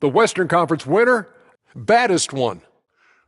The Western Conference winner, Baddest won.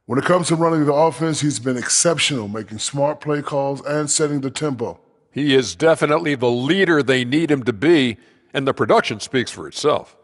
When it comes to running the offense, he's been exceptional, making smart play calls and setting the tempo. He is definitely the leader they need him to be, and the production speaks for itself.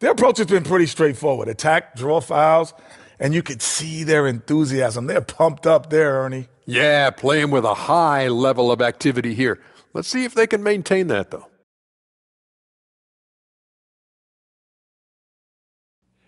Their approach has been pretty straightforward. Attack, draw fouls, and you could see their enthusiasm. They're pumped up there, Ernie. Yeah, playing with a high level of activity here. Let's see if they can maintain that, though.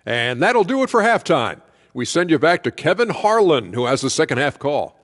And that'll do it for halftime. We send you back to Kevin Harlan, who has the second half call.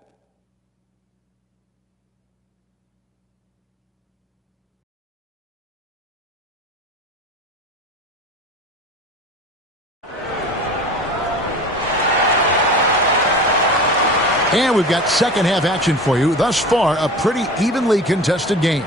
And we've got second half action for you. Thus far, a pretty evenly contested game.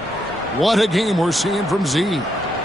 What a game we're seeing from Z.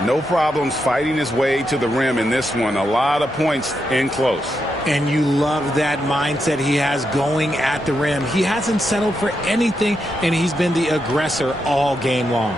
No problems fighting his way to the rim in this one. A lot of points in close. And you love that mindset he has going at the rim. He hasn't settled for anything, and he's been the aggressor all game long.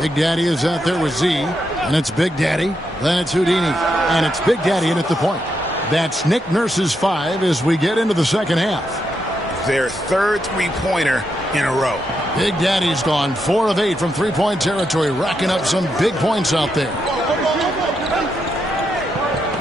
Big Daddy is out there with Z, and it's Big Daddy, then it's Houdini, and it's Big Daddy in at the point. That's Nick Nurse's 5 as we get into the second half. Their third three-pointer in a row. Big Daddy's gone 4 of 8 from three-point territory, racking up some big points out there.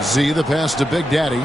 Z, the pass to Big Daddy.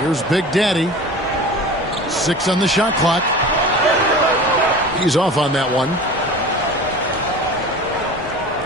Here's Big Daddy. 6 on the shot clock. He's off on that one.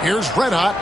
Here's Red Hot.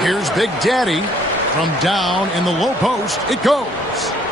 Here's Big Daddy. From down in the low post, it goes.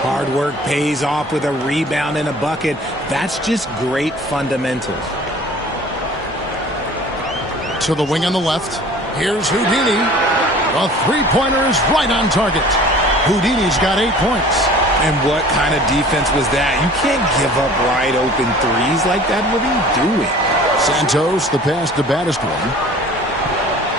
Hard work pays off with a rebound and a bucket. That's just great fundamentals. To the wing on the left. Here's Houdini. A three-pointer is right on target. Houdini's got 8 points. And what kind of defense was that? You can't give up wide open threes like that. What are you doing? Santos, the pass to Baddest one.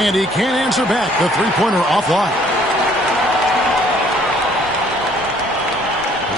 And he can't answer back. The three-pointer offline.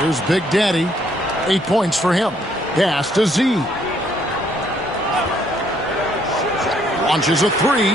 Here's Big Daddy. 8 points for him. Pass to Z. Launches a three.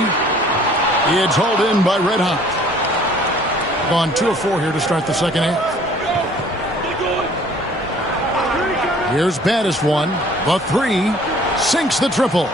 It's hauled in by Red Hot. Gone 2 of 4 here to start the second half. Here's Baddest one. The three sinks the triple.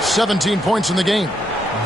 17 points in the game.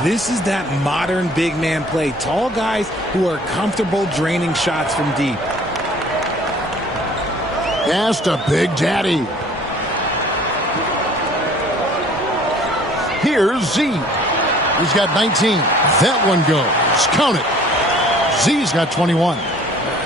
This is that modern big man play. Tall guys who are comfortable draining shots from deep. Pass to Big Daddy. Here's Z. He's got 19. That one goes. Count it. Z's got 21.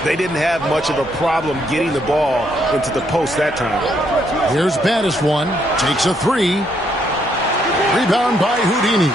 they didn't have much of a problem getting the ball into the post that time. Here's Baddest one. Takes a three. Rebound by Houdini.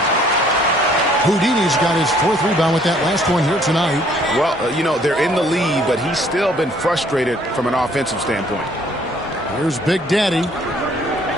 Houdini's got his 4th rebound with that last one here tonight. Well, you know, they're in the lead, but he's still been frustrated from an offensive standpoint. Here's Big Daddy.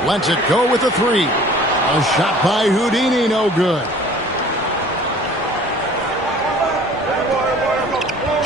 Lets it go with a three. A shot by Houdini, no good.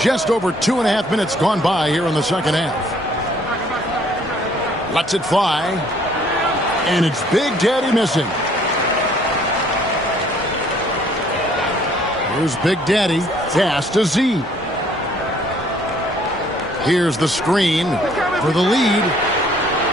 Just over 2.5 minutes gone by here in the second half. Lets it fly. And it's Big Daddy missing. Here's Big Daddy. Pass to Z. Here's the screen for the lead.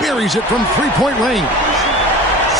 Buries it from 3-point range.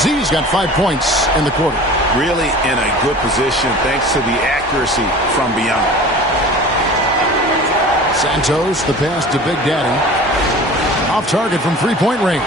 Z's got 5 points in the quarter. Really in a good position thanks to the accuracy from beyond. Santos, the pass to Big Daddy. Off target from 3-point range.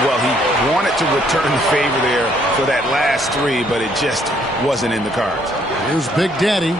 Well, he wanted to return the favor there for that last three, but it just wasn't in the cards. Here's Big Daddy.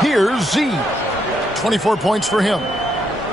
Here's Z. 24 points for him.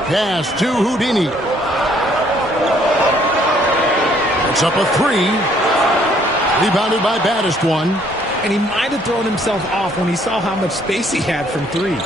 Pass to Houdini. It's up a three. Rebounded by Baddest one. And he might have thrown himself off when he saw how much space he had from three.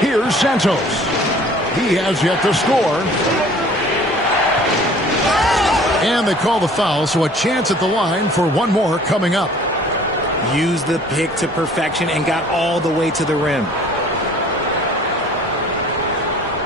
Here's Santos. He has yet to score. And they call the foul, so a chance at the line for one more coming up. Used the pick to perfection and got all the way to the rim.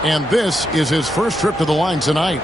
And this is his first trip to the line tonight.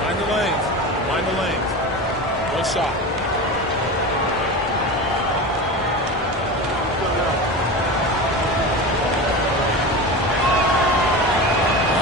Mind the lanes. Mind the lanes. One shot.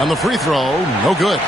On the free throw, no good.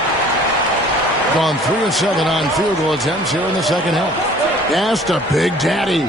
Gone 3 of 7 on field goal attempts here in the second half. Pass to Big Daddy.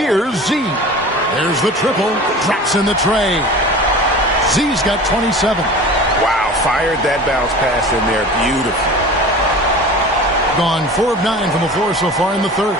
Here's Z. There's the triple. Drops in the tray. Z's got 27. Wow, fired that bounce pass in there. Beautiful. Gone 4 of 9 from the floor so far in the third.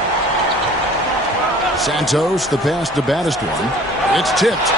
Santos, the pass to Baddest one. It's tipped.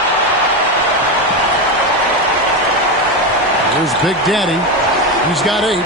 Here's Big Daddy. He's got 8.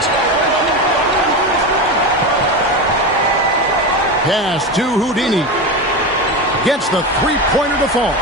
Pass to Houdini. Gets the three-pointer to fall.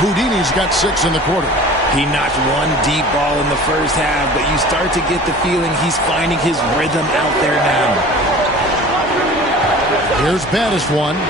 Houdini's got 6 in the quarter. He notched one deep ball in the first half, but you start to get the feeling he's finding his rhythm out there now. Here's Baddest one.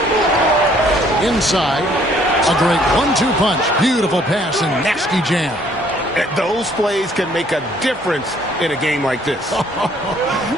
Inside. A great 1-2 punch. Beautiful pass and nasty jam. Those plays can make a difference in a game like this.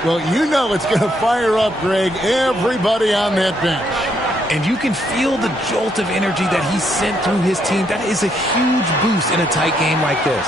Well, you know it's going to fire up, Greg, everybody on that bench. And you can feel the jolt of energy that he sent through his team. That is a huge boost in a tight game like this.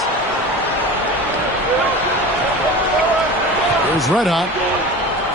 Here's Red Hot.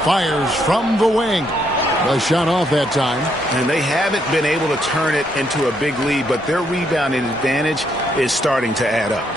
Fires from the wing. A shot off that time. And they haven't been able to turn it into a big lead, but their rebounding advantage is starting to add up.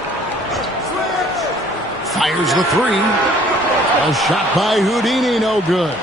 Fires the three. A shot by Houdini, no good.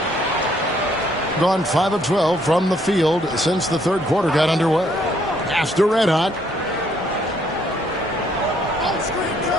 Gone 5 of 12 from the field since the third quarter got underway. Pass to Red Hot.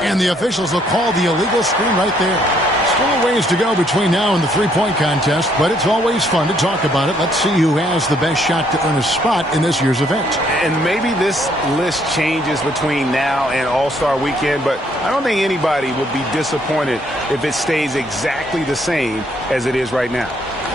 And the officials will call the illegal screen right there. Still a ways to go between now and the three-point contest, but it's always fun to talk about it. Let's see who has the best shot to earn a spot in this year's event. And maybe this list changes between now and All-Star Weekend, but I don't think anybody would be disappointed if it stays exactly the same as it is right now.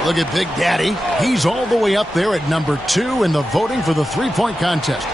Look at Big Daddy. He's all the way up there at number 2 in the voting for the three-point contest.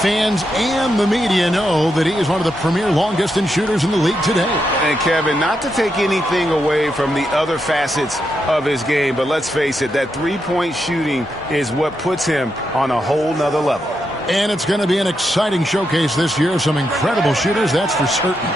Fans and the media know that he is one of the premier long-distance shooters in the league today. And, Kevin, not to take anything away from the other facets of his game, but let's face it, that three-point shooting is what puts him on a whole nother level. And it's going to be an exciting showcase this year of some incredible shooters, that's for certain.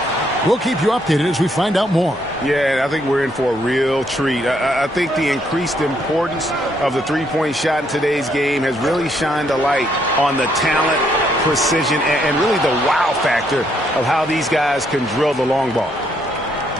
We'll keep you updated as we find out more. Yeah, I think we're in for a real treat. I think the increased importance of the three-point shot in today's game has really shined a light on the talent, precision, and really the wow factor of how these guys can drill the long ball.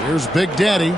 Here's Big Daddy.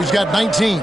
He's got 19.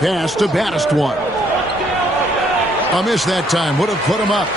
Pass to baddest one. A miss that time. Would have put him up.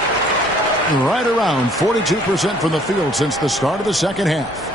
Right around 42% from the field since the start of the second half.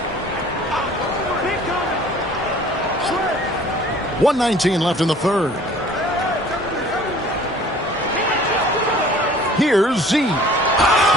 1:19 left in the third. Here's Z.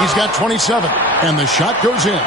He's got 27, and the shot goes in.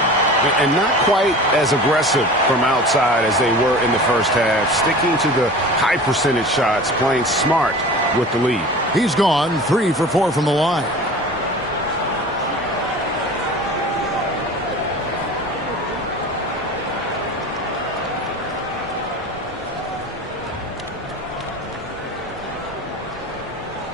And not quite as aggressive from outside as they were in the first half. Sticking to the high percentage shots, playing smart with the lead. He's gone 3 for 4 from the line.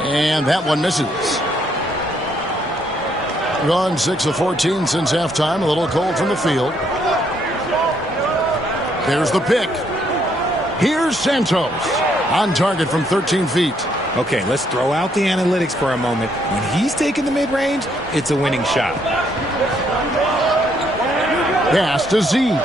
And that one misses. Gone 6 of 14 since halftime. A little cold from the field. There's the pick. Here's Santos. On target from 13 feet. Okay, let's throw out the analytics for a moment. When he's taking the mid-range, it's a winning shot. Pass to Z.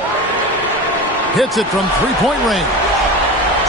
Hits it from three-point range.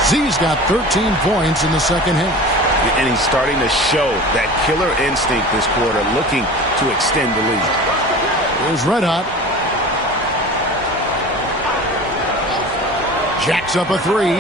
Z's got 13 points in the second half. And he's starting to show that killer instinct this quarter, looking to extend the lead. Here's Red Hot. Jacks up a three.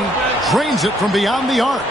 Drains it from beyond the arc.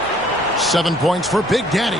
7 points for Big Daddy.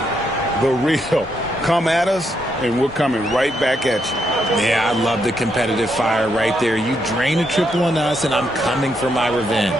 The real. Come at us, and we're coming right back at you. Yeah, I love the competitive fire right there. You drain a triple on us, and I'm coming for my revenge.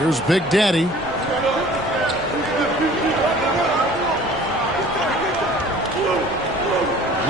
Here's Big Daddy.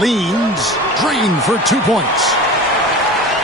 Leans. Drained for 2 points.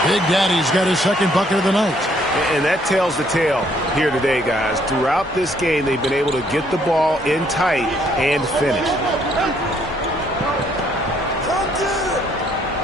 Big Daddy's got his second bucket of the night. And that tells the tale here today, guys. Throughout this game, they've been able to get the ball in tight and finish.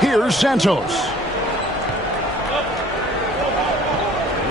Here's Santos.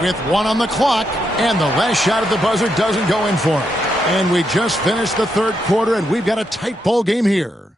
With 1 on the clock, and the last shot at the buzzer doesn't go in for him. And we just finished the third quarter, and we've got a tight ball game here.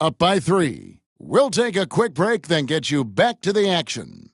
Up by 3. We'll take a quick break, then get you back to the action.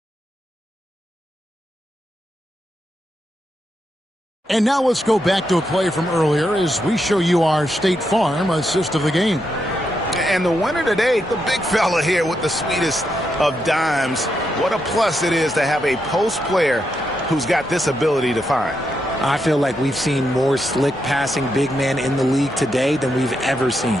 And now let's go back to a play from earlier as we show you our State Farm assist of the game. And the winner today, the big fella here with the sweetest of dimes. What a plus it is to have a post player who's got this ability to find. I feel like we've seen more slick passing big men in the league today than we've ever seen.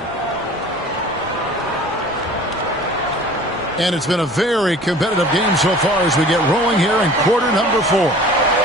And it's been a very competitive game so far as we get rolling here in quarter number 4.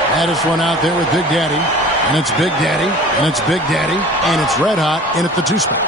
Baddest one out there with Big Daddy. And it's Big Daddy. And it's Big Daddy. And it's Red Hot in at the 2 spot.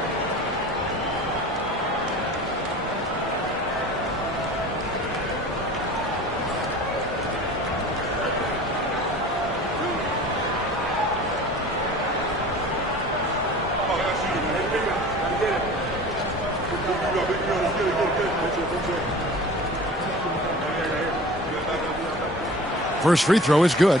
First free throw is good.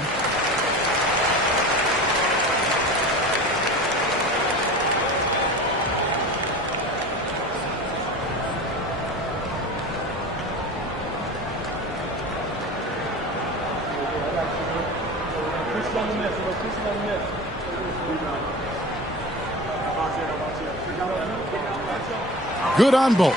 Good on both.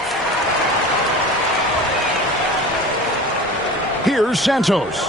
Here's Santos.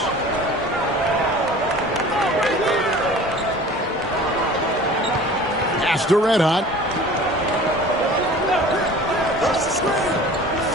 Pass to Red Hot.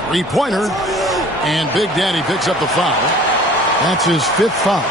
Three-pointer. And Big Daddy picks up the foul. That's his 5th foul.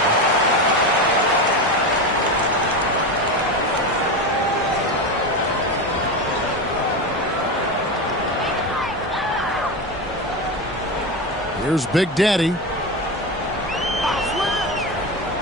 Here's Big Daddy.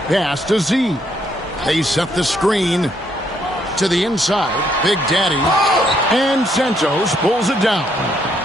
Pass to Z. They set the screen to the inside. Big Daddy. And Santos pulls it down.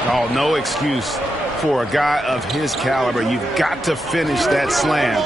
Oh, no excuse for a guy of his caliber. You've got to finish that slam.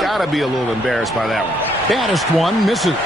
Got to be a little embarrassed by that one. Baddest one misses.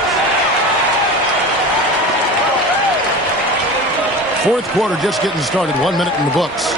Fourth quarter just getting started. 1 minute in the books.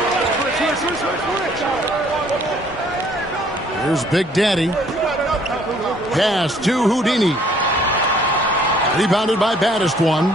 Here's Big Daddy. Pass to Houdini. Rebounded by Baddest One.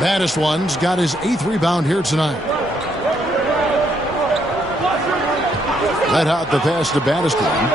Baddest One's got his 8th rebound here tonight. Let out the pass to Baddest One.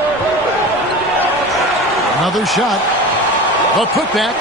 Another shot. A putback.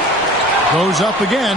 Goes up again.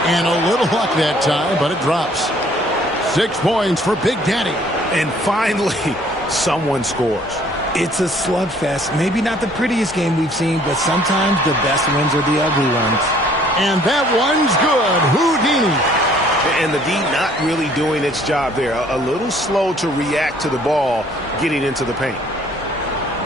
And a little luck that time, but it drops. 6 points for Big Daddy. And finally, someone scores. It's a slugfest. Maybe not the prettiest game we've seen, but sometimes the best wins are the ugly ones. And that one's good. Houdini. And the D not really doing its job there. A little slow to react to the ball getting into the paint.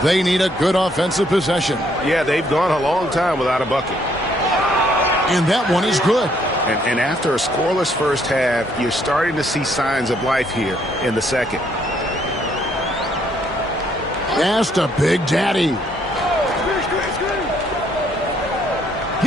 They need a good offensive possession. Yeah, they've gone a long time without a bucket. And that one is good. And after a scoreless first half, you're starting to see signs of life here in the second. Pass to Big Daddy.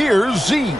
Here's Z.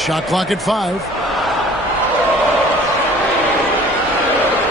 Shot clock at 5.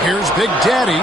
Here's Big Daddy.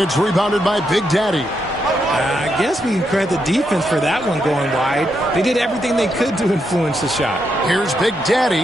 It's rebounded by Big Daddy. I guess we can credit the defense for that one going wide. They did everything they could to influence the shot. Here's Big Daddy.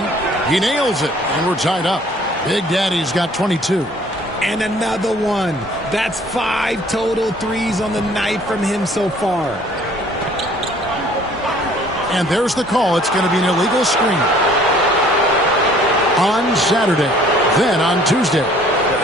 He nails it, and we're tied up. Big Daddy's got 22. And another one. That's 5 total threes on the night from him so far. And there's the call. It's going to be an illegal screen. On Saturday, then on Tuesday.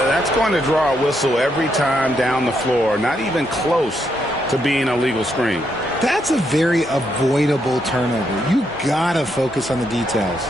That's going to draw a whistle every time down the floor. Not even close to being a legal screen. That's a very avoidable turnover. You got to focus on the details.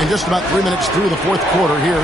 And just about 3 minutes through the fourth quarter here.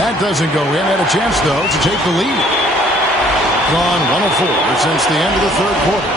That doesn't go in. Had a chance, though, to take the lead. Gone 104 since the end of the third quarter.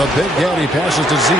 The Big Daddy passes to Z.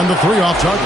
And the 3 off target.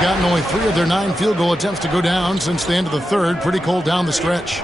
Gotten only 3 of their 9 field goal attempts to go down since the end of the third. Pretty cold down the stretch.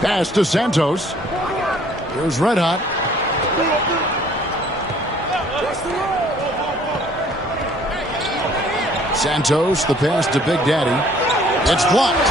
Pass to Santos. Here's Red Hot. Santos, the pass to Big Daddy. It's blocked.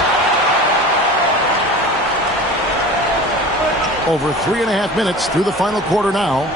Over 3.5 minutes through the final quarter now.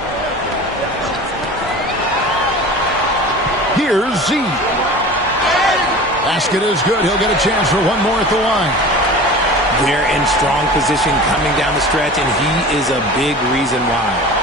Here's Z. Basket is good. He'll get a chance for one more at the line. They're in strong position coming down the stretch, and he is a big reason why.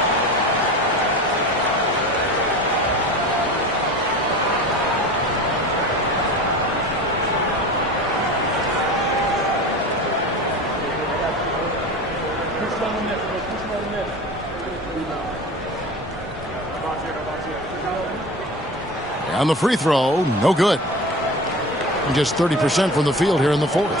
On the free throw, no good. And just 30% from the field here in the fourth.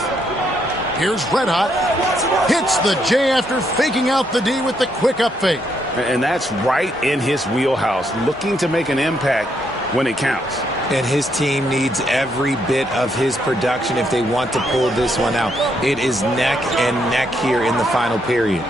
Here's Red Hot. Hits the J after faking out the D with the quick up fake. And that's right in his wheelhouse, looking to make an impact when it counts. And his team needs every bit of his production if they want to pull this one out. It is neck and neck here in the final period.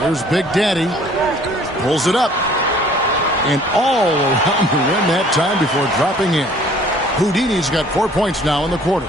Here's Big Daddy. Pulls it up. And all around the rim that time before dropping in. Houdini's got 4 points now in the quarter.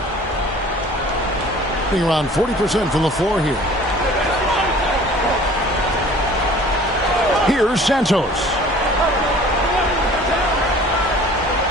Being around 40% from the floor here. Here's Santos.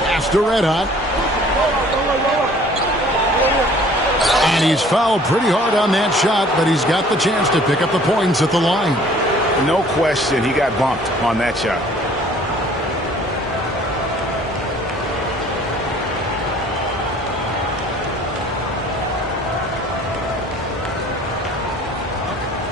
Pass to Red Hot. And he's fouled pretty hard on that shot, but he's got the chance to pick up the points at the line. No question, he got bumped on that shot.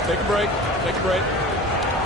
Take a break. Take a break.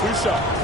2 shots.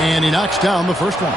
And he knocks down the first one.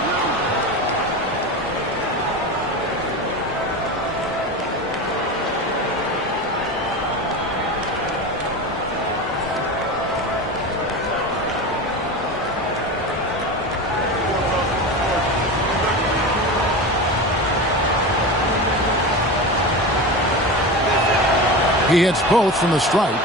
He hits both from the stripe.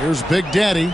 Here's Big Daddy.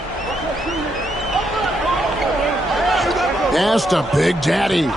Pass to Big Daddy.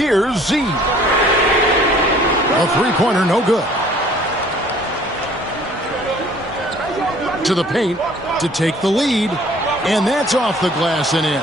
Here's Z. A three-pointer, no good. To the paint to take the lead. And that's off the glass and in.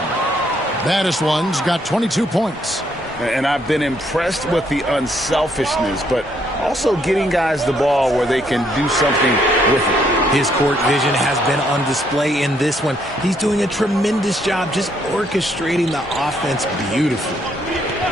Baddest one's got 22 points. And I've been impressed with the unselfishness, but also getting guys the ball where they can do something with it. His court vision has been on display in this one. He's doing a tremendous job just orchestrating the offense beautifully.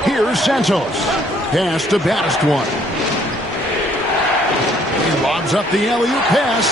Here's Santos. Pass to baddest one. He lobs up the alley-oop pass.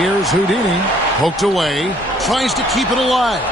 Here's Houdini. Poked away. Tries to keep it alive.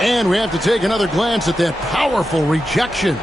And we have to take another glance at that powerful rejection.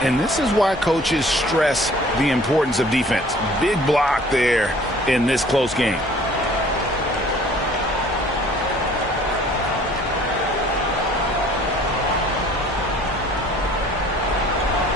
And this is why coaches stress the importance of defense. Big block there in this close game.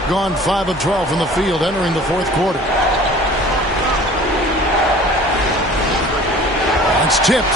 Gone 5 of 12 from the field entering the fourth quarter. It's tipped.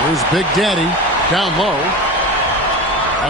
Here's Big Daddy down low.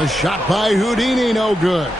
A shot by Houdini, no good.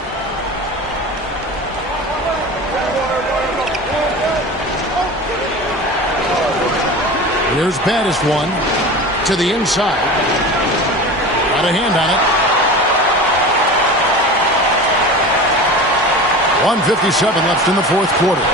Here's baddest one to the inside. Got a hand on it. 1:57 left in the fourth quarter.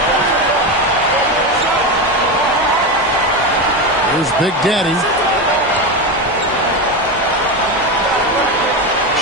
Here's Big Daddy.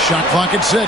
Shot clock at 6.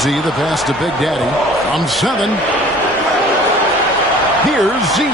Z the pass to Big Daddy from 7. Here's Z.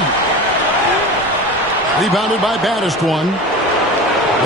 Rebounded by baddest one.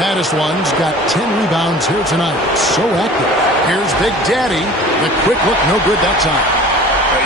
Baddest one's got 10 rebounds here tonight. So active. Here's Big Daddy. The quick look, no good that time.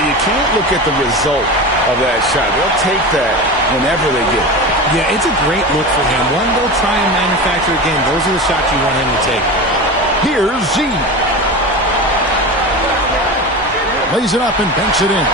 You can't look at the result of that shot. They'll take that whenever they get it. Yeah, it's a great look for him. One they'll try and manufacture again. Those are the shots you want him to take. Here's Z. Lays it up and banks it in.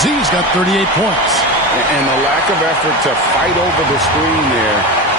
Z's got 38 points. And the lack of effort to fight over the screen there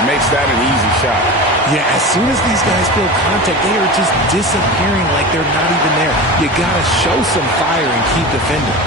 makes that an easy shot. Yeah, as soon as these guys feel contact, they are just disappearing like they're not even there. You got to show some fire and keep defending.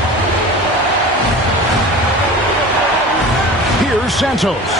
Here's Santos.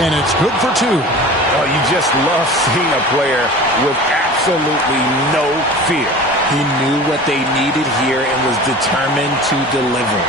And it's good for 2. Oh, you just love seeing a player with absolutely no fear. He knew what they needed here and was determined to deliver.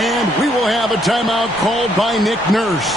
And we will have a timeout called by Nick Nurse.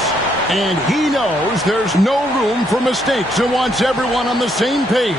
And he knows there's no room for mistakes and wants everyone on the same page.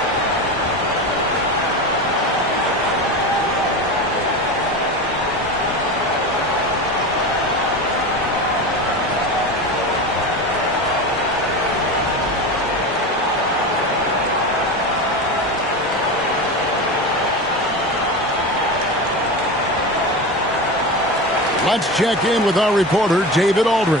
Let's check in with our reporter, David Aldridge.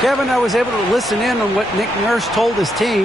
Kevin, I was able to listen in on what Nick Nurse told his team.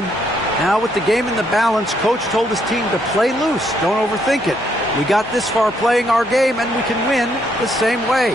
Now with the game in the balance, Coach told his team to play loose. Don't overthink it. We got this far playing our game, and we can win the same way.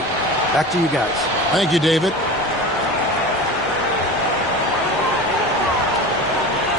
Back to you guys. Thank you, David.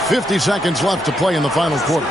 50 seconds left to play in the final quarter.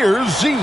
Here's Z.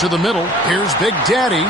To the middle. Here's Big Daddy.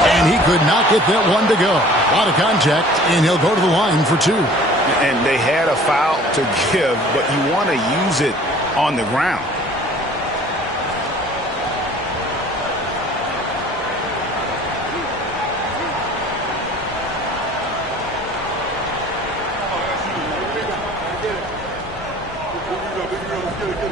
And he could not get that one to go. A lot of contact, and he'll go to the line for 2. And they had a foul to give, but you want to use it on the ground.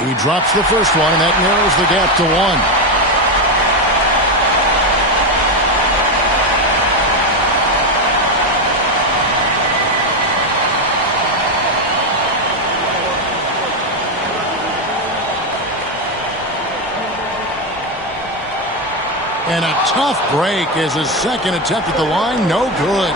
He drops the first one, and that narrows the gap to 1. And a tough break as his second attempt at the line, no good.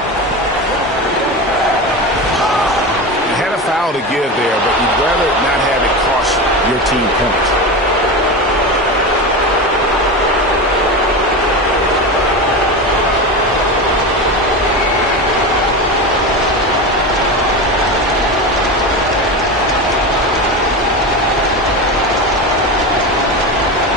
You had a foul to give there, but you'd rather not have it cost your team points.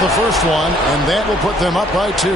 The first one, and that will put them up by 2.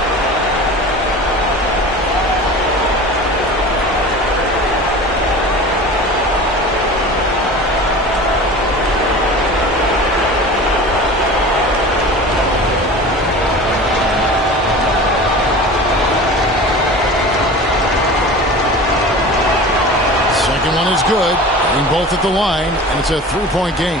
Second one is good, getting both at the line, and it's a 3-point game.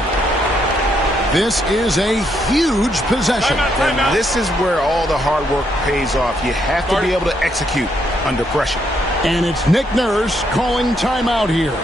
This is a huge possession. And this is where all the hard work pays off. You have to be able to execute under pressure. And it's Nick Nurse calling timeout here.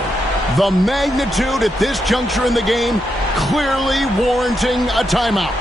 The magnitude at this juncture in the game clearly warranting a timeout.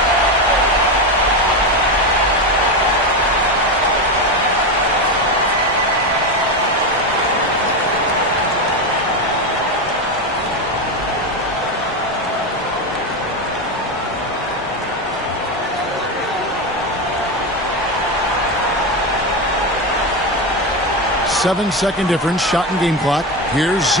Seven-second difference, shot and game clock. Here's Z.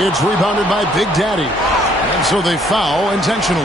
It's rebounded by Big Daddy. And so they foul intentionally.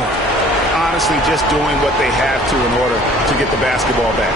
Honestly, just doing what they have to in order to get the basketball back.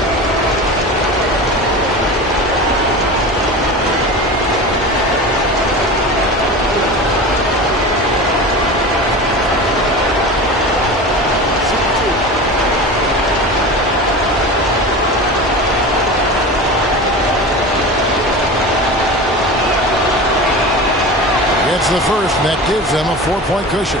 It's the first that gives them a 4-point cushion.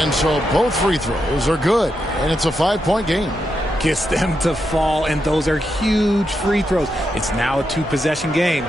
And so both free throws are good, and it's a 5-point game. Gets them to fall, and those are huge free throws. It's now a 2-possession game.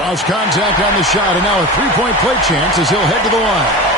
Lost contact on the shot, and now a 3-point play chance as he'll head to the line.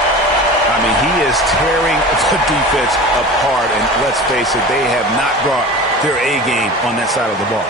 I mean, he is tearing the defense apart, and let's face it, they have not brought their A game on that side of the ball.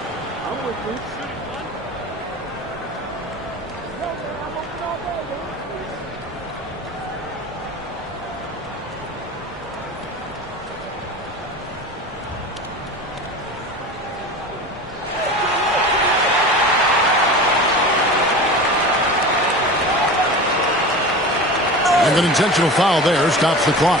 And an intentional foul there stops the clock.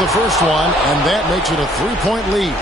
The first one, and that makes it a 3-point lead.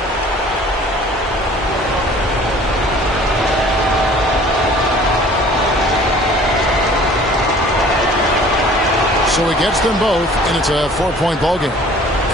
So he gets them both, and it's a 4-point ball game.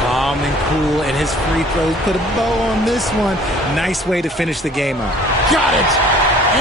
Calm and cool, and his free throws put a bow on this one. Nice way to finish the game out. Got it!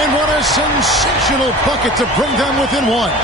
And what a sensational bucket to bring them within one.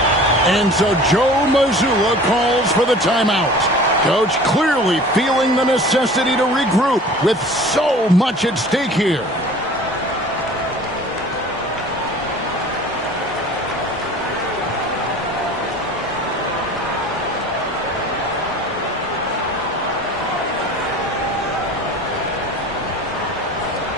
And so Joe Mazzulla calls for the timeout. Coach clearly feeling the necessity to regroup with so much at stake here.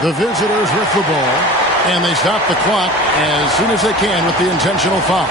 The visitors with the ball, and they stop the clock as soon as they can with the intentional foul.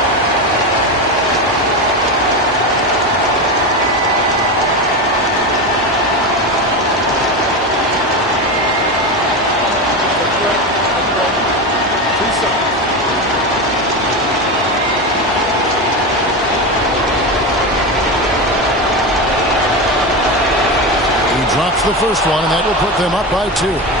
He drops the first one, and that will put them up by 2.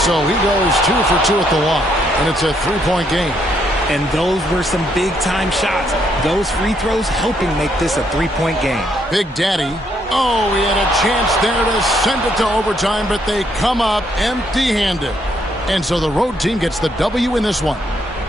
So he goes 2 for 2 at the line, and it's a 3-point game. And those were some big-time shots. Those free throws helping make this a 3-point game. Big Daddy. Oh, he had a chance there to send it to overtime, but they come up empty-handed. And so the road team gets the W in this one.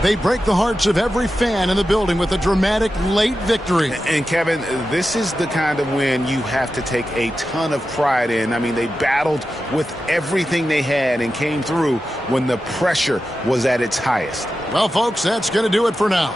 They break the hearts of every fan in the building with a dramatic late victory. And, Kevin, this is the kind of win you have to take a ton of pride in. I mean, they battled with everything they had and came through when the pressure was at its highest. Well, folks, that's going to do it for now.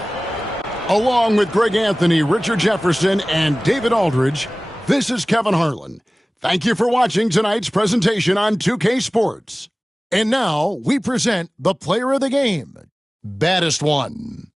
Along with Greg Anthony, Richard Jefferson, and David Aldridge, this is Kevin Harlan. Thank you for watching tonight's presentation on 2K Sports. And now we present the player of the game. Baddest one.